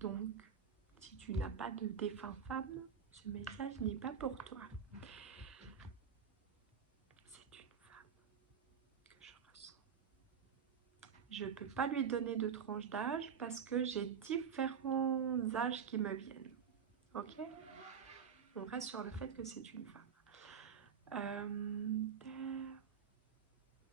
Donc, si tu n'as pas de défunt femme, ce message n'est pas pour toi. C'est une femme que je ressens. Je ne peux pas lui donner de tranche d'âge parce que j'ai différents âges qui me viennent. Ok? On reste sur le fait que c'est une femme.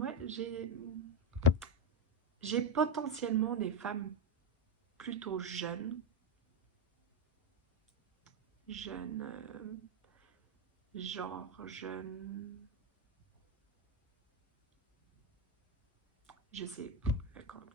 Ouais, j'ai potentiellement des femmes plutôt jeunes. Jeunes, genre jeunes. Je sais,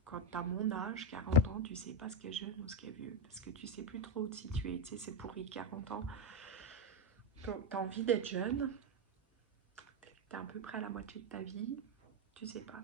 quand tu as mon âge, 40 ans, tu sais pas ce qu'est jeune ou ce qu'est vieux. Parce que tu sais plus trop où te situer. Tu sais, c'est pourri, 40 ans. Tu as envie d'être jeune. Tu es à peu près à la moitié de ta vie. Tu sais pas.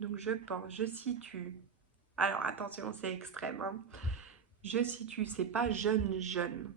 Donc je pense, je situe. Alors attention, c'est extrême. Hein. Je situe, c'est pas jeune, jeune.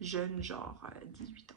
Jeune, genre 18 ans.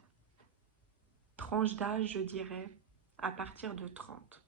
Tranche d'âge, je dirais, à partir de 30.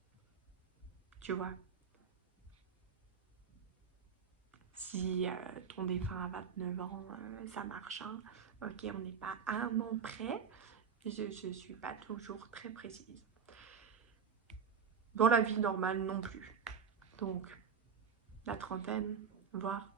Tu vois? Si ton défunt a 29 ans, ça marche. Hein. Ok, on n'est pas à un an près. Je ne suis pas toujours très précise. Dans la vie normale non plus. Donc, la trentaine, voire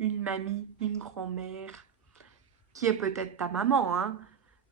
une mamie, une grand-mère, qui est peut-être ta maman, hein,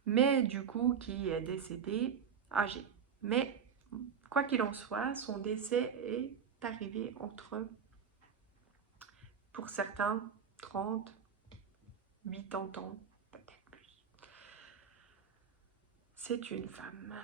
mais du coup qui est décédée âgée. Mais quoi qu'il en soit, son décès est arrivé entre, pour certains, 30, 80 ans, peut-être plus. C'est une femme.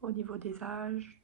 Au niveau des âges,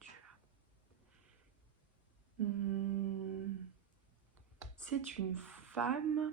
c'est une femme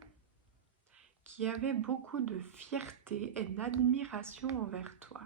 qui avait beaucoup de fierté et d'admiration envers toi.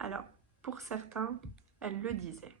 Alors, pour certains, elle le disait.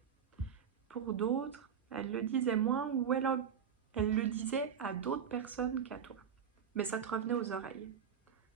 Pour d'autres, elle le disait moins ou elle le disait à d'autres personnes qu'à toi. Mais ça te revenait aux oreilles.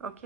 Ok?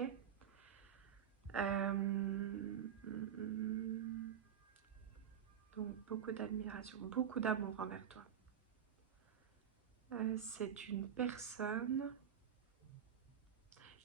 Donc, beaucoup d'admiration, beaucoup d'amour envers toi. C'est une personne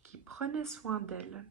qui prenait soin d'elle.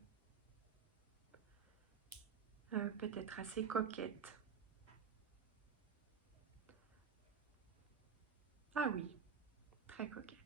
Peut-être assez coquette. Ah oui, très coquette.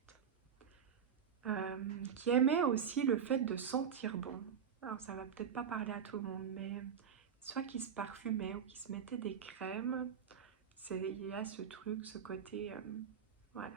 Qui aimait aussi le fait de sentir bon. Alors ça va peut-être pas parler à tout le monde, mais soit qui se parfumait ou qui se mettait des crèmes, il y a ce truc, ce côté, voilà.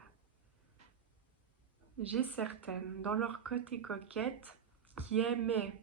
J'ai certaines, dans leur côté coquette, qui aimaient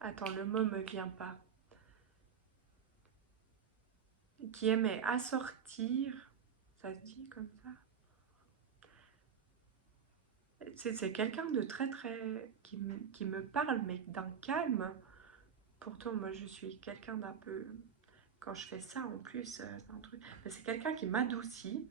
attends, le mot me vient pas. Qui aimait assortir, ça se dit comme ça. C'est quelqu'un de très très qui me parle mais d'un calme. Pourtant moi je suis quelqu'un d'un peu, quand je fais ça en plus c'est un truc. C'est quelqu'un qui m'adoucit,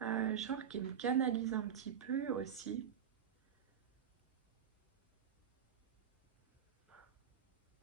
genre qui me canalise un petit peu aussi.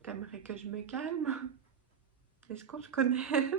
T'aimerais que je me calme? Est-ce qu'on se connaît?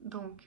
Donc,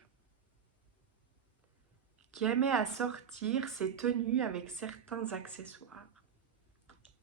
qui aimait assortir ses tenues avec certains accessoires.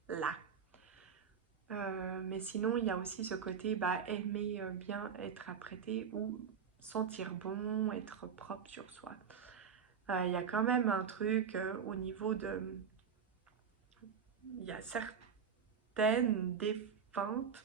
Là. Mais sinon, il y a aussi ce côté aimer bien être apprêté ou sentir bon, être propre sur soi. Il y a quand même un truc au niveau de... Il y a certaines défuntes,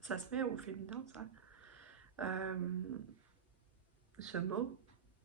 ça se met au féminin ça, ce mot,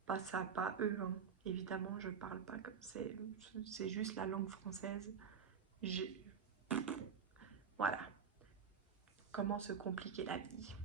pas ça, pas eux, hein. Évidemment je parle pas comme c'est juste la langue française. Voilà, comment se compliquer la vie.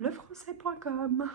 Lefrançais.com.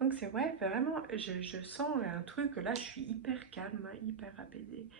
Donc c'est ouais, vraiment, je sens un truc, là je suis hyper calme, hyper apaisée.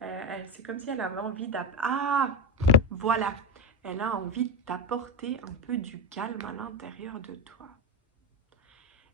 C'est comme si elle avait envie Ah, voilà, elle a envie de t'apporter un peu du calme à l'intérieur de toi.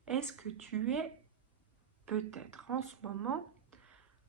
Est-ce que tu es peut-être en ce moment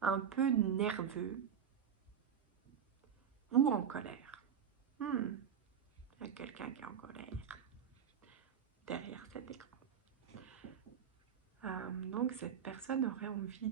un peu nerveux ou en colère? Il y a quelqu'un qui est en colère derrière cet écran. Donc cette personne aurait envie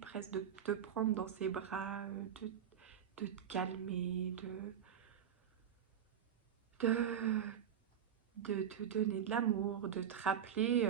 presque de te prendre dans ses bras, de te calmer, de te donner de l'amour, de te rappeler,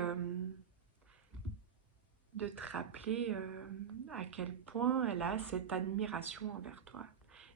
à quel point elle a cette admiration envers toi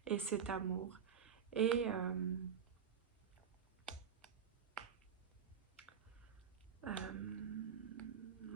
et cet amour. Et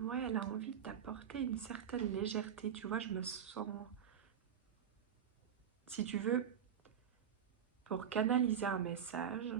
ouais, elle a envie de t'apporter une certaine légèreté. Tu vois, je me sens, si tu veux, pour canaliser un message,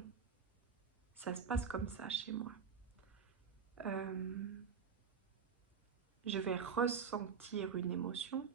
ça se passe comme ça chez moi. Je vais ressentir une émotion.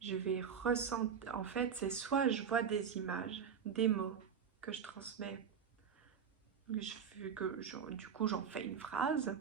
Je vais ressentir... En fait, c'est soit je vois des images, des mots que je transmets. Du coup, j'en fais une phrase.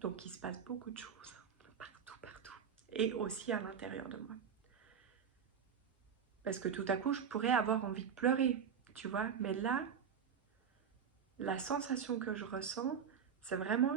Donc, il se passe beaucoup de choses. Partout, partout. Et aussi à l'intérieur de moi. Parce que tout à coup, je pourrais avoir envie de pleurer, tu vois. Mais là, la sensation que je ressens, c'est vraiment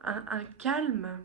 un calme.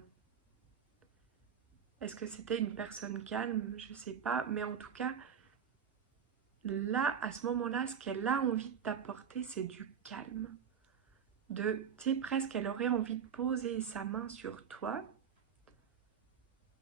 Est-ce que c'était une personne calme? Je ne sais pas. Mais en tout cas, là, à ce moment-là, ce qu'elle a envie de t'apporter, c'est du calme. Tu sais, presque, elle aurait envie de poser sa main sur toi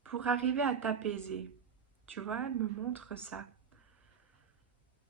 pour arriver à t'apaiser. Tu vois, elle me montre ça.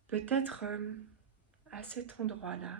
Peut-être à cet endroit-là,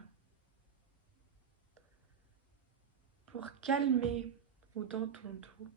pour calmer, ou dans ton dos,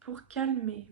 pour calmer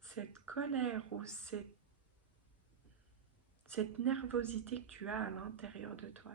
cette colère ou cette nervosité que tu as à l'intérieur de toi,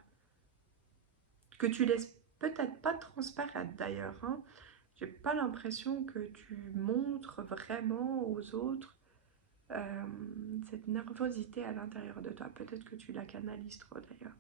que tu laisses peut-être pas transparaître d'ailleurs, hein. J'ai pas l'impression que tu montres vraiment aux autres cette nervosité à l'intérieur de toi. Peut-être que tu la canalises trop d'ailleurs.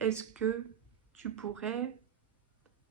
Est-ce que tu pourrais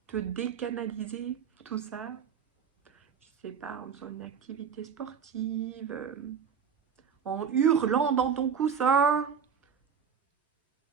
te décanaliser tout ça? Je sais pas, en faisant une activité sportive, en hurlant dans ton coussin.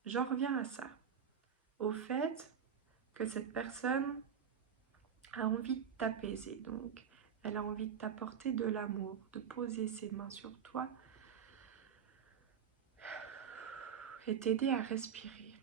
J'en reviens à ça. Au fait que cette personne a envie de t'apaiser. Donc, elle a envie de t'apporter de l'amour, de poser ses mains sur toi et t'aider à respirer.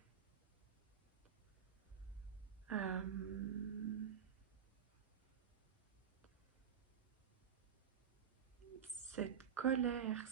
Cette colère,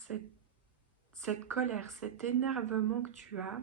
cet énervement que tu as,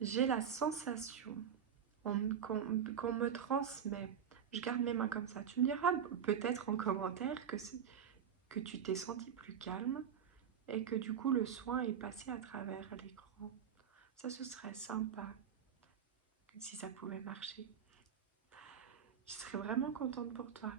j'ai la sensation qu'on me transmet. Je garde mes mains comme ça. Tu me diras peut-être en commentaire que tu t'es senti plus calme et que du coup le soin est passé à travers l'écran. Ça, ce serait sympa si ça pouvait marcher. Je serais vraiment contente pour toi.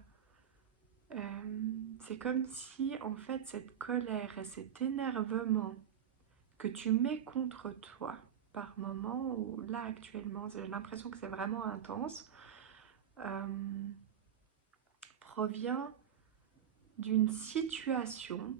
C'est comme si en fait cette colère et cet énervement que tu mets contre toi, par moment, ou là actuellement, j'ai l'impression que c'est vraiment intense, euh, provient d'une situation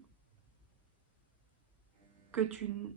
que qui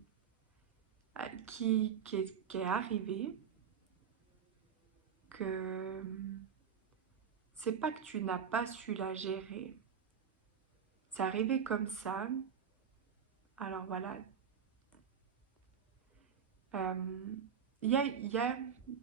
est arrivée, que c'est pas que tu n'as pas su la gérer, c'est arrivé comme ça. Alors voilà, euh, il y a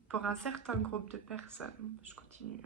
pour un certain groupe de personnes, je continue,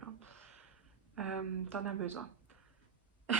hein, t'en as besoin. Je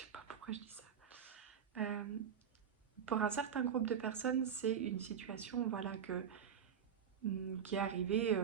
sais pas pourquoi je dis ça. Euh, pour un certain groupe de personnes, c'est une situation, voilà, qui est arrivée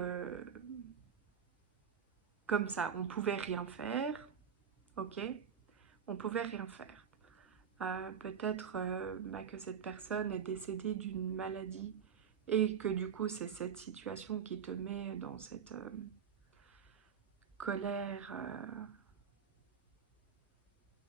comme ça. On pouvait rien faire, ok? On pouvait rien faire. Peut-être bah, que cette personne est décédée d'une maladie et que du coup c'est cette situation qui te met dans cette colère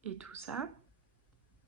et tout ça.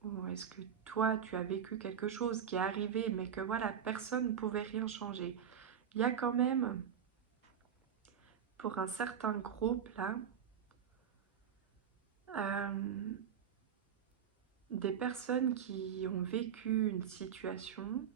Ou est-ce que toi tu as vécu quelque chose qui est arrivé mais que voilà, personne ne pouvait rien changer? Il y a quand même, pour un certain groupe là, euh, des personnes qui ont vécu une situation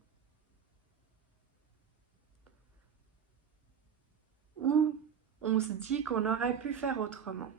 où on se dit qu'on aurait pu faire autrement.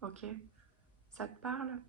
Ok? Ça te parle?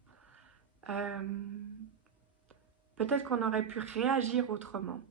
Euh, Peut-être qu'on aurait pu réagir autrement.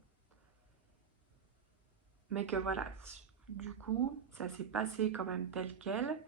Mais que voilà, du coup, ça s'est passé quand même tel quel.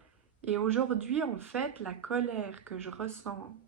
Et aujourd'hui, en fait, la colère que je ressens,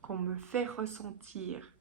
qu'on me fait ressentir,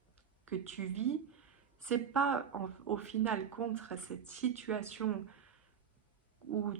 que tu vis, c'est pas au final contre cette situation où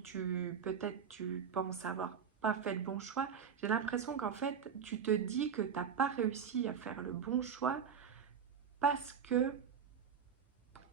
peut-être tu penses avoir pas fait le bon choix. J'ai l'impression qu'en fait, tu te dis que t'as pas réussi à faire le bon choix parce que,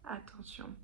attention,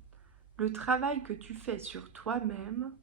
le travail que tu fais sur toi-même,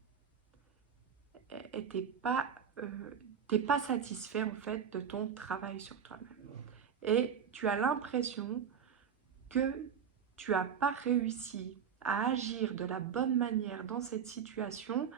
t'es pas, t'es pas satisfait en fait de ton travail sur toi-même. Et tu as l'impression que tu n'as pas réussi à agir de la bonne manière dans cette situation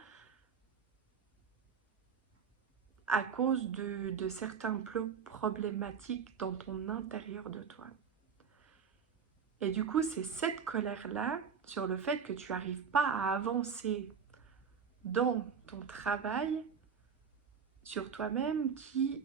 à cause de certains problématiques dans ton intérieur de toi. Et du coup, c'est cette colère-là sur le fait que tu n'arrives pas à avancer dans ton travail sur toi-même qui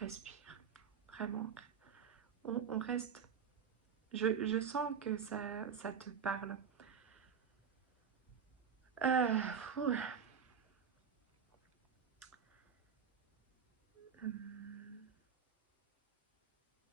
respire. Vraiment, on reste. Je sens que ça te parle. Euh, Ouh.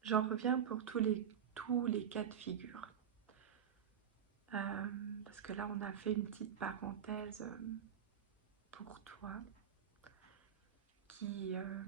J'en reviens pour tous les cas de figure. Parce que là, on a fait une petite parenthèse pour toi qui, euh,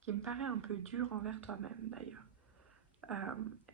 qui me paraît un peu dure envers toi-même d'ailleurs.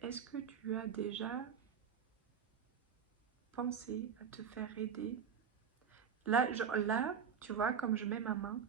Est-ce que tu as déjà pensé à te faire aider? Là, tu vois, comme je mets ma main,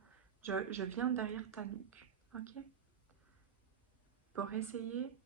je viens derrière ta nuque, ok? Pour essayer,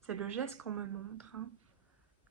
c'est le geste qu'on me montre, hein,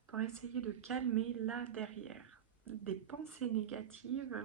pour essayer de calmer là derrière. Des pensées négatives,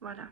voilà.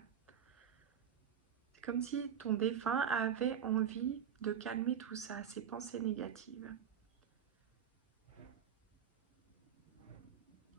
C'est comme si ton défunt avait envie de calmer tout ça, ces pensées négatives.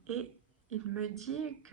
Et il me dit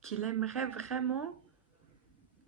qu'il aimerait vraiment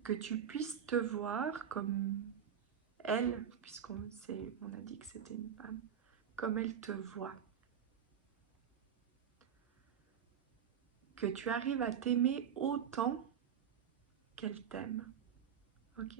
que tu puisses te voir comme elle, on a dit que c'était une femme, comme elle te voit. Que tu arrives à t'aimer autant qu'elle t'aime. Ok?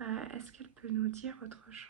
Est-ce qu'elle peut nous dire autre chose?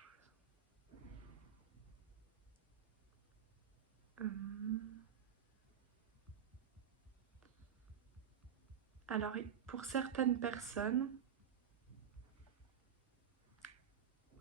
Alors, pour certaines personnes,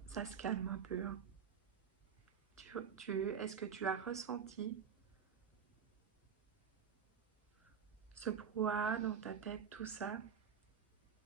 ça se calme un peu, hein. Est-ce que tu as ressenti ce brouhaha dans ta tête, tout ça?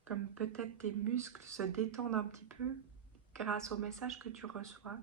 Comme peut-être tes muscles se détendent un petit peu? grâce au message que tu reçois.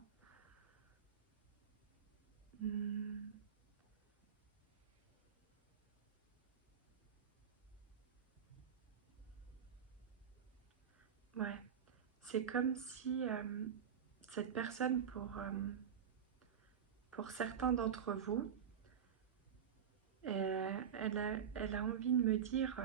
Ouais, c'est comme si cette personne, pour certains d'entre vous, elle a envie de me dire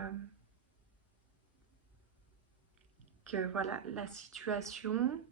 que voilà, la situation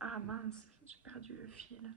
ah mince, j'ai perdu le fil.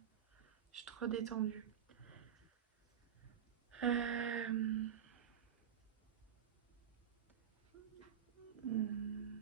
Je suis trop détendue. Euh, hmm,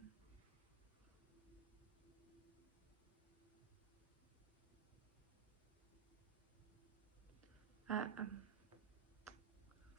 ah,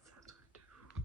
c'est un truc de fou.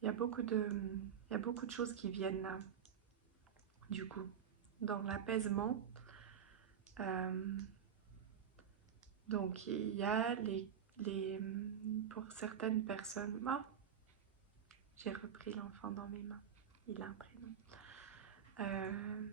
Il y a beaucoup de choses qui viennent là, du coup, dans l'apaisement. Euh, donc il y a pour certaines personnes, ah, j'ai repris l'enfant dans mes mains, il a un prénom. Euh,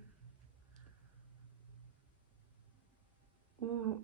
où,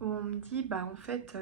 où on me dit, bah en fait,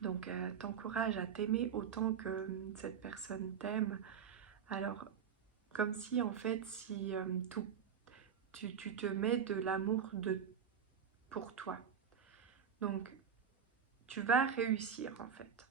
donc t'encourages à t'aimer autant que cette personne t'aime. Alors, comme si en fait, si tu te mets de l'amour pour toi. Donc, tu vas réussir en fait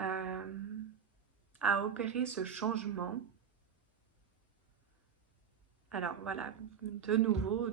euh, à opérer ce changement. Alors voilà, de nouveau,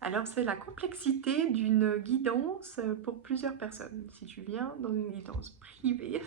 alors c'est la complexité d'une guidance pour plusieurs personnes. Si tu viens dans une guidance privée,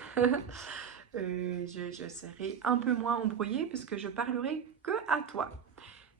je serai un peu moins embrouillée puisque je parlerai que à toi.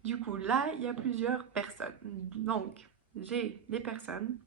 Du coup, là, il y a plusieurs personnes. Donc, j'ai des personnes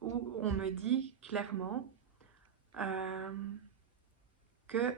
où on me dit clairement euh, que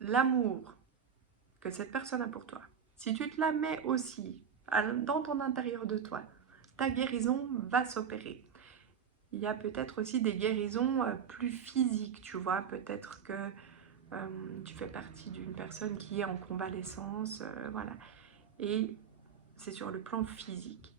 l'amour que cette personne a pour toi, si tu te la mets aussi dans ton intérieur de toi, ta guérison va s'opérer. Il y a peut-être aussi des guérisons plus physiques, tu vois, peut-être que tu fais partie d'une personne qui est en convalescence, voilà. Et c'est sur le plan physique.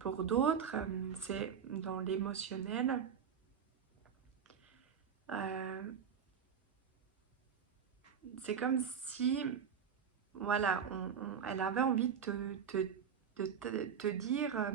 Pour d'autres, c'est dans l'émotionnel. C'est comme si, voilà, elle avait envie de te dire,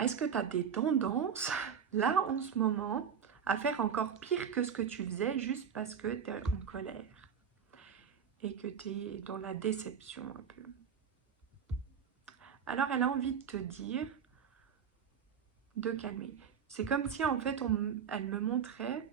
est-ce que tu as des tendances, là, en ce moment, à faire encore pire que ce que tu faisais juste parce que tu es en colère et que tu es dans la déception un peu. Alors, elle a envie de te dire de calmer. C'est comme si, en fait, elle me montrait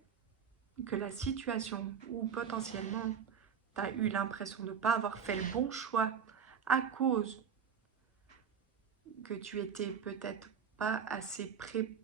que la situation où potentiellement tu as eu l'impression de ne pas avoir fait le bon choix à cause que tu étais peut-être pas assez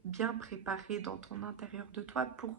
bien préparé dans ton intérieur de toi pour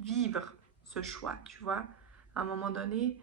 vivre ce choix, tu vois. À un moment donné,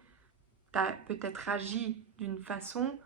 tu as peut-être agi d'une façon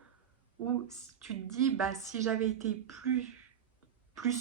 où tu te dis, bah, si j'avais été plus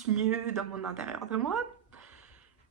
mieux dans mon intérieur de moi,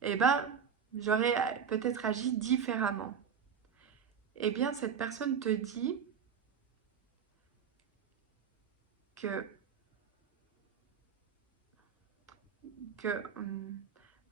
eh ben, j'aurais peut-être agi différemment. Eh bien, cette personne te dit que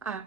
ah,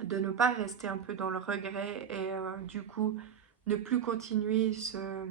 de ne pas rester un peu dans le regret et du coup ne plus continuer ce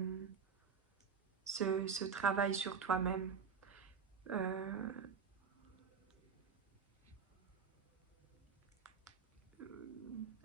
travail sur toi-même.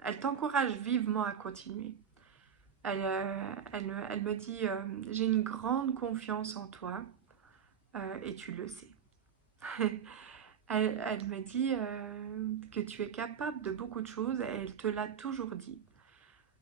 Elle t'encourage vivement à continuer. Elle me dit j'ai une grande confiance en toi et tu le sais. Elle me dit que tu es capable de beaucoup de choses et elle te l'a toujours dit.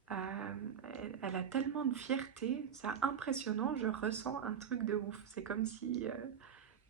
Elle a tellement de fierté, c'est impressionnant, je ressens un truc de ouf. C'est comme si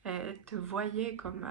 elle te voyait comme...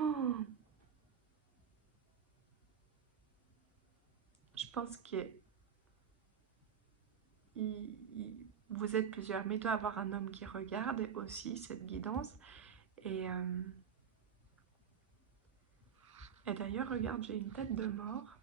oh. Je pense que vous êtes plusieurs, mais il doit y avoir un homme qui regarde aussi cette guidance. Et Et d'ailleurs, regarde, j'ai une tête de mort.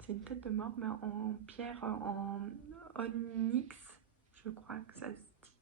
C'est une tête de mort, mais en pierre, en onyx, je crois que ça se dit.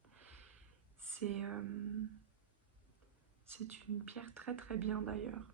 C'est une pierre très très bien d'ailleurs,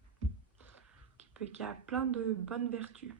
qui a plein de bonnes vertus.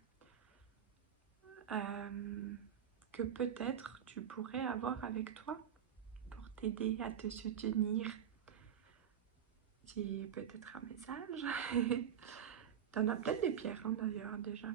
Que peut-être tu pourrais avoir avec toi pour t'aider à te soutenir. J'ai peut-être un message. T'en as peut-être des pierres hein, d'ailleurs déjà.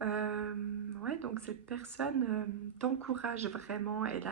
Ouais, donc cette personne t'encourage vraiment, elle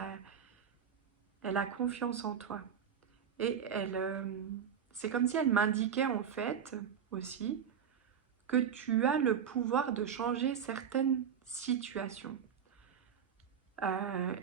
a confiance en toi. Et c'est comme si elle m'indiquait en fait aussi que tu as le pouvoir de changer certaines situations.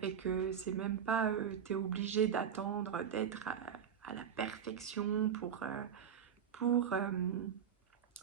Et que c'est même pas, t'es obligé d'attendre d'être à la perfection pour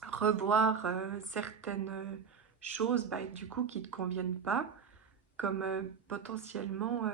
revoir certaines choses bah, du coup qui ne te conviennent pas, comme potentiellement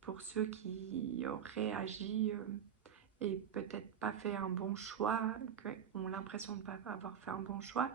pour ceux qui auraient agi et peut-être pas fait un bon choix, qui ont l'impression de ne pas avoir fait un bon choix.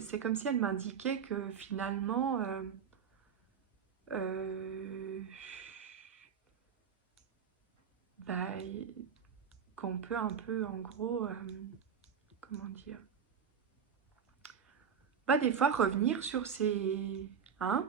C'est comme si elle m'indiquait que finalement bah, qu'on peut un peu en gros comment dire, bah des fois revenir sur ces hein,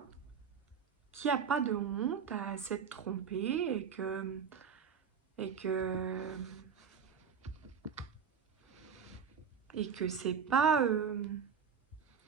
qu'il n'y a pas de honte à s'être trompé et que c'est pas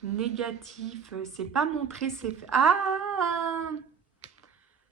négatif, c'est pas montrer ses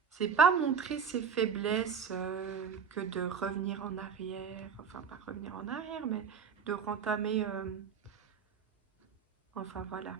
c'est pas montrer ses faiblesses que de revenir en arrière, enfin pas revenir en arrière, mais de rentamer, enfin voilà,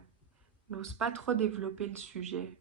n'ose pas trop développer le sujet.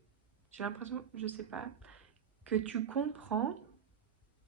J'ai l'impression, je sais pas, que tu comprends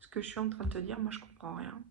ce que je suis en train de te dire. Moi je comprends rien.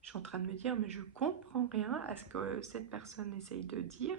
Je suis en train de me dire mais je comprends rien à ce que cette personne essaye de dire,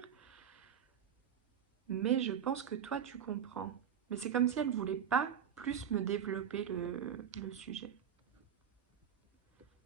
mais je pense que toi tu comprends. Mais c'est comme si elle voulait pas plus me développer le sujet.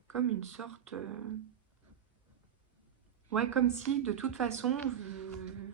Comme une sorte... ouais, comme si de toute façon,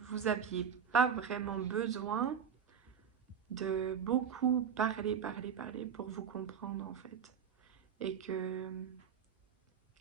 vous aviez pas vraiment besoin de beaucoup parler pour vous comprendre en fait. Et que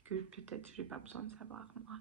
peut-être j'ai pas besoin de savoir moi.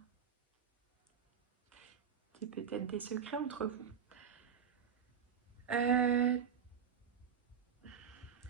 C'est peut-être des secrets entre vous.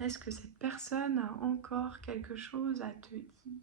Est-ce que cette personne a encore quelque chose à te dire?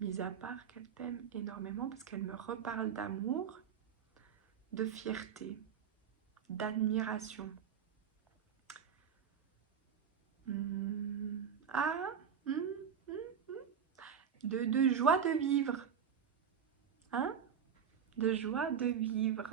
Mis à part qu'elle t'aime énormément parce qu'elle me reparle d'amour, de fierté, d'admiration. Ah, de joie de vivre. Hein? De joie de vivre.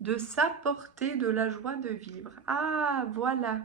De s'apporter de la joie de vivre. Ah, voilà.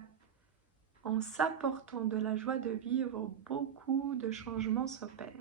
En s'apportant de la joie de vivre, beaucoup de changements s'opèrent.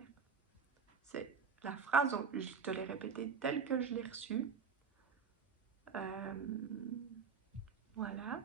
C'est la phrase, je te l'ai répétée telle que je l'ai reçue. Voilà.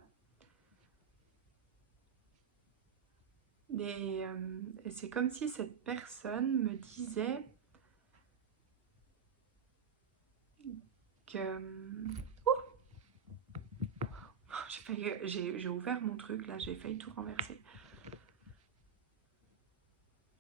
Et c'est comme si cette personne me disait que... J'ai ouvert mon truc, là, j'ai failli tout renverser.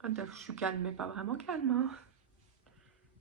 Je suis calme, mais pas vraiment calme. Hein.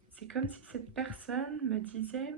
C'est comme si cette personne me disait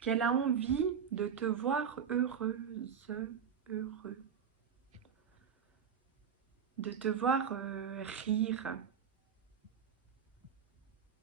qu'elle a envie de te voir heureuse, heureux. De te voir rire.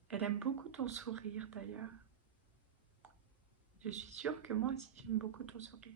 Elle aime beaucoup ton sourire d'ailleurs. Je suis sûre que moi aussi j'aime beaucoup ton sourire.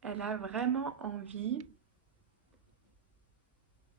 Elle a vraiment envie.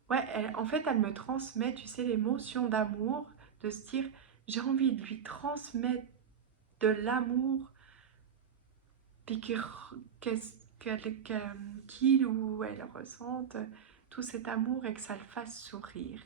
Ouais, en fait, elle me transmet, tu sais, l'émotion d'amour, de se dire, j'ai envie de lui transmettre de l'amour, puis qu'il ou elle ressente tout cet amour et que ça le fasse sourire.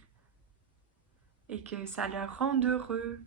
Et que ça le rende heureux.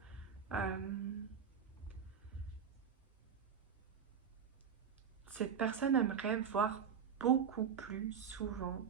Cette personne aimerait voir beaucoup plus souvent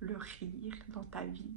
le rire dans ta vie.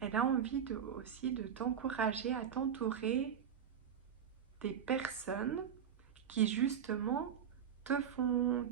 Elle a envie aussi de t'encourager à t'entourer des personnes qui justement peuvent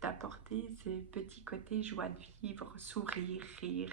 t'apporter ces petits côtés joie de vivre, sourire, rire.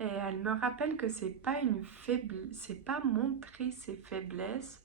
Et elle me rappelle que c'est pas une faiblesse, c'est pas montrer ses faiblesses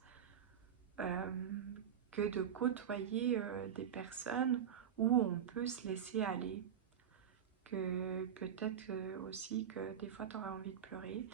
que de côtoyer des personnes où on peut se laisser aller. Que peut-être aussi que des fois tu auras envie de pleurer.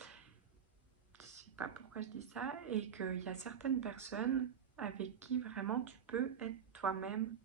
Je sais pas pourquoi je dis ça. Et qu'il y a certaines personnes avec qui vraiment tu peux être toi-même.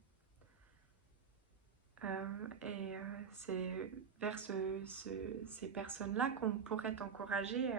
C'est vers ces personnes-là qu'on pourrait t'encourager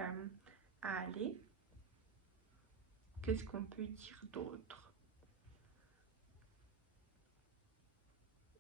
à aller. Qu'est-ce qu'on peut dire d'autre?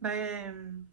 Ben,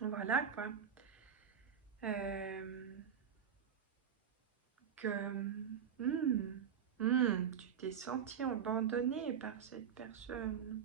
voilà quoi. Que tu t'es senti abandonné par cette personne.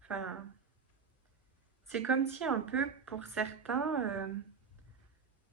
Enfin, c'est comme si un peu pour certains,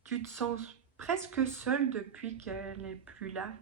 tu te sens presque seul depuis qu'elle n'est plus là.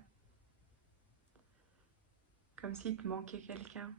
Comme s'il te manquait quelqu'un.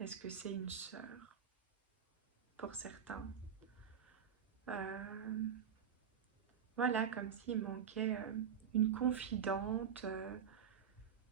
Est-ce que c'est une sœur pour certains? Voilà, comme s'il manquait une confidente,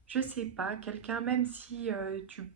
je sais pas, quelqu'un, même si tu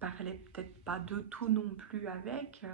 parlais peut-être pas de tout non plus avec,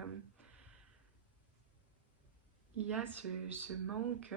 il y a ce manque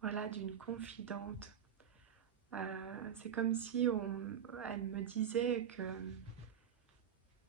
voilà, d'une confidente. C'est comme si elle me disait que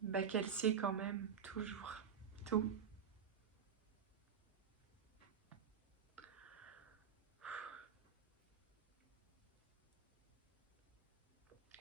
bah, qu'elle sait quand même toujours tout.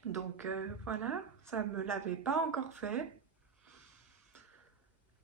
Donc voilà, ça me l'avait pas encore fait.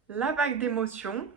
La vague d'émotions.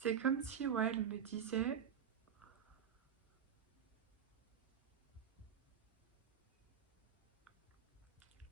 C'est comme si ouais, elle me disait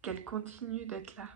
qu'elle continue d'être là.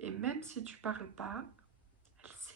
Et même si tu parles pas, elle sait.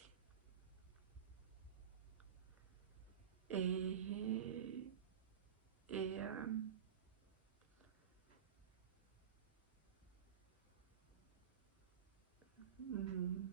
Et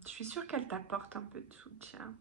je suis sûre qu'elle t'apporte un peu de soutien.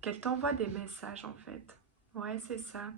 Qu'elle t'envoie des messages en fait. Ouais, c'est ça.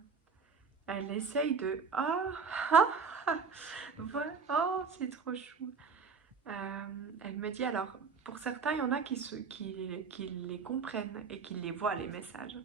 Elle essaye de... Oh, ah, ah, voilà. Oh, c'est trop chou. Elle me dit alors, pour certains, il y en a qui les comprennent et qui les voient, les messages.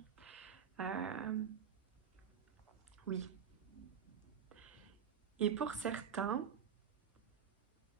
Oui. Et pour certains,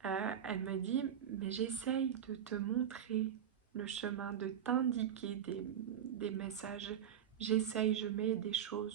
elle me dit, mais j'essaye de te montrer le chemin, de t'indiquer des messages. J'essaye, je mets des choses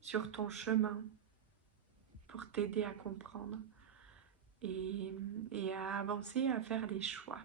sur ton chemin pour t'aider à comprendre et à avancer, à faire les choix.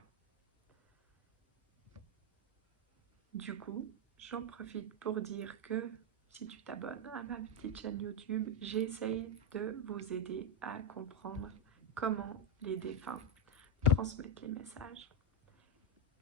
Du coup, j'en profite pour dire que si tu t'abonnes à ma petite chaîne YouTube, j'essaye de vous aider à comprendre comment les défunts transmettent les messages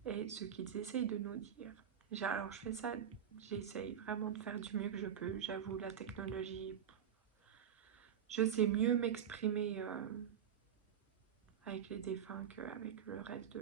et ce qu'ils essayent de nous dire. Alors je fais ça, j'essaye vraiment de faire du mieux que je peux. J'avoue, la technologie, je sais mieux m'exprimer avec les défunts qu'avec le reste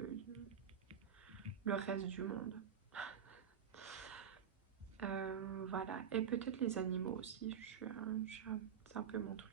du monde. Voilà, et peut-être les animaux aussi, c'est un peu mon truc.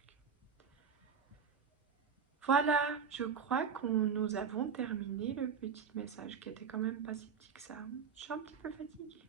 Voilà, je crois que nous avons terminé le petit message qui était quand même pas si petit que ça. Je suis un petit peu fatiguée.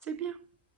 C'est bien,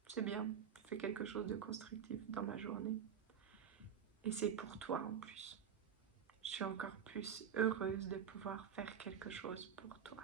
c'est bien. Je fais quelque chose de constructif dans ma journée. Et c'est pour toi en plus. Je suis encore plus heureuse de pouvoir faire quelque chose pour toi.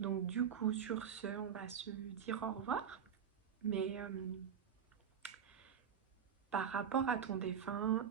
Donc du coup, sur ce, on va se dire au revoir. Mais par rapport à ton défunt,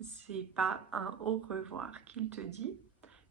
c'est pas un au revoir qu'il te dit,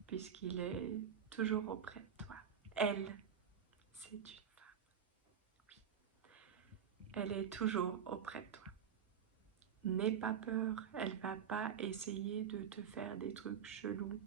puisqu'il est toujours auprès de toi. Elle, c'est une femme. Elle est toujours auprès de toi. N'aie pas peur, elle va pas essayer de te faire des trucs chelous.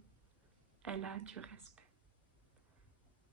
Elle a du respect.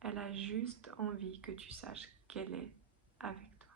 Elle a juste envie que tu saches qu'elle est avec toi.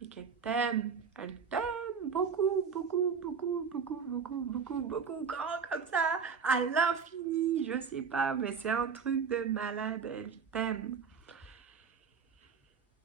Et qu'elle t'aime. Elle t'aime beaucoup, beaucoup, beaucoup, beaucoup, beaucoup, beaucoup, beaucoup, grand comme ça, à l'infini. Je sais pas, mais c'est un truc de malade. Elle t'aime.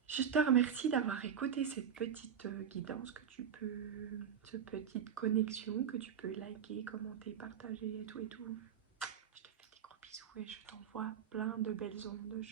Je te remercie d'avoir écouté cette petite guidance que tu peux, cette petite connexion que tu peux liker, commenter, partager et tout et tout. Je te fais des gros bisous et je t'envoie plein de belles ondes.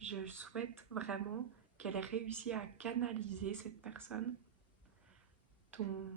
Je souhaite vraiment qu'elle ait réussi à canaliser cette personne, ton,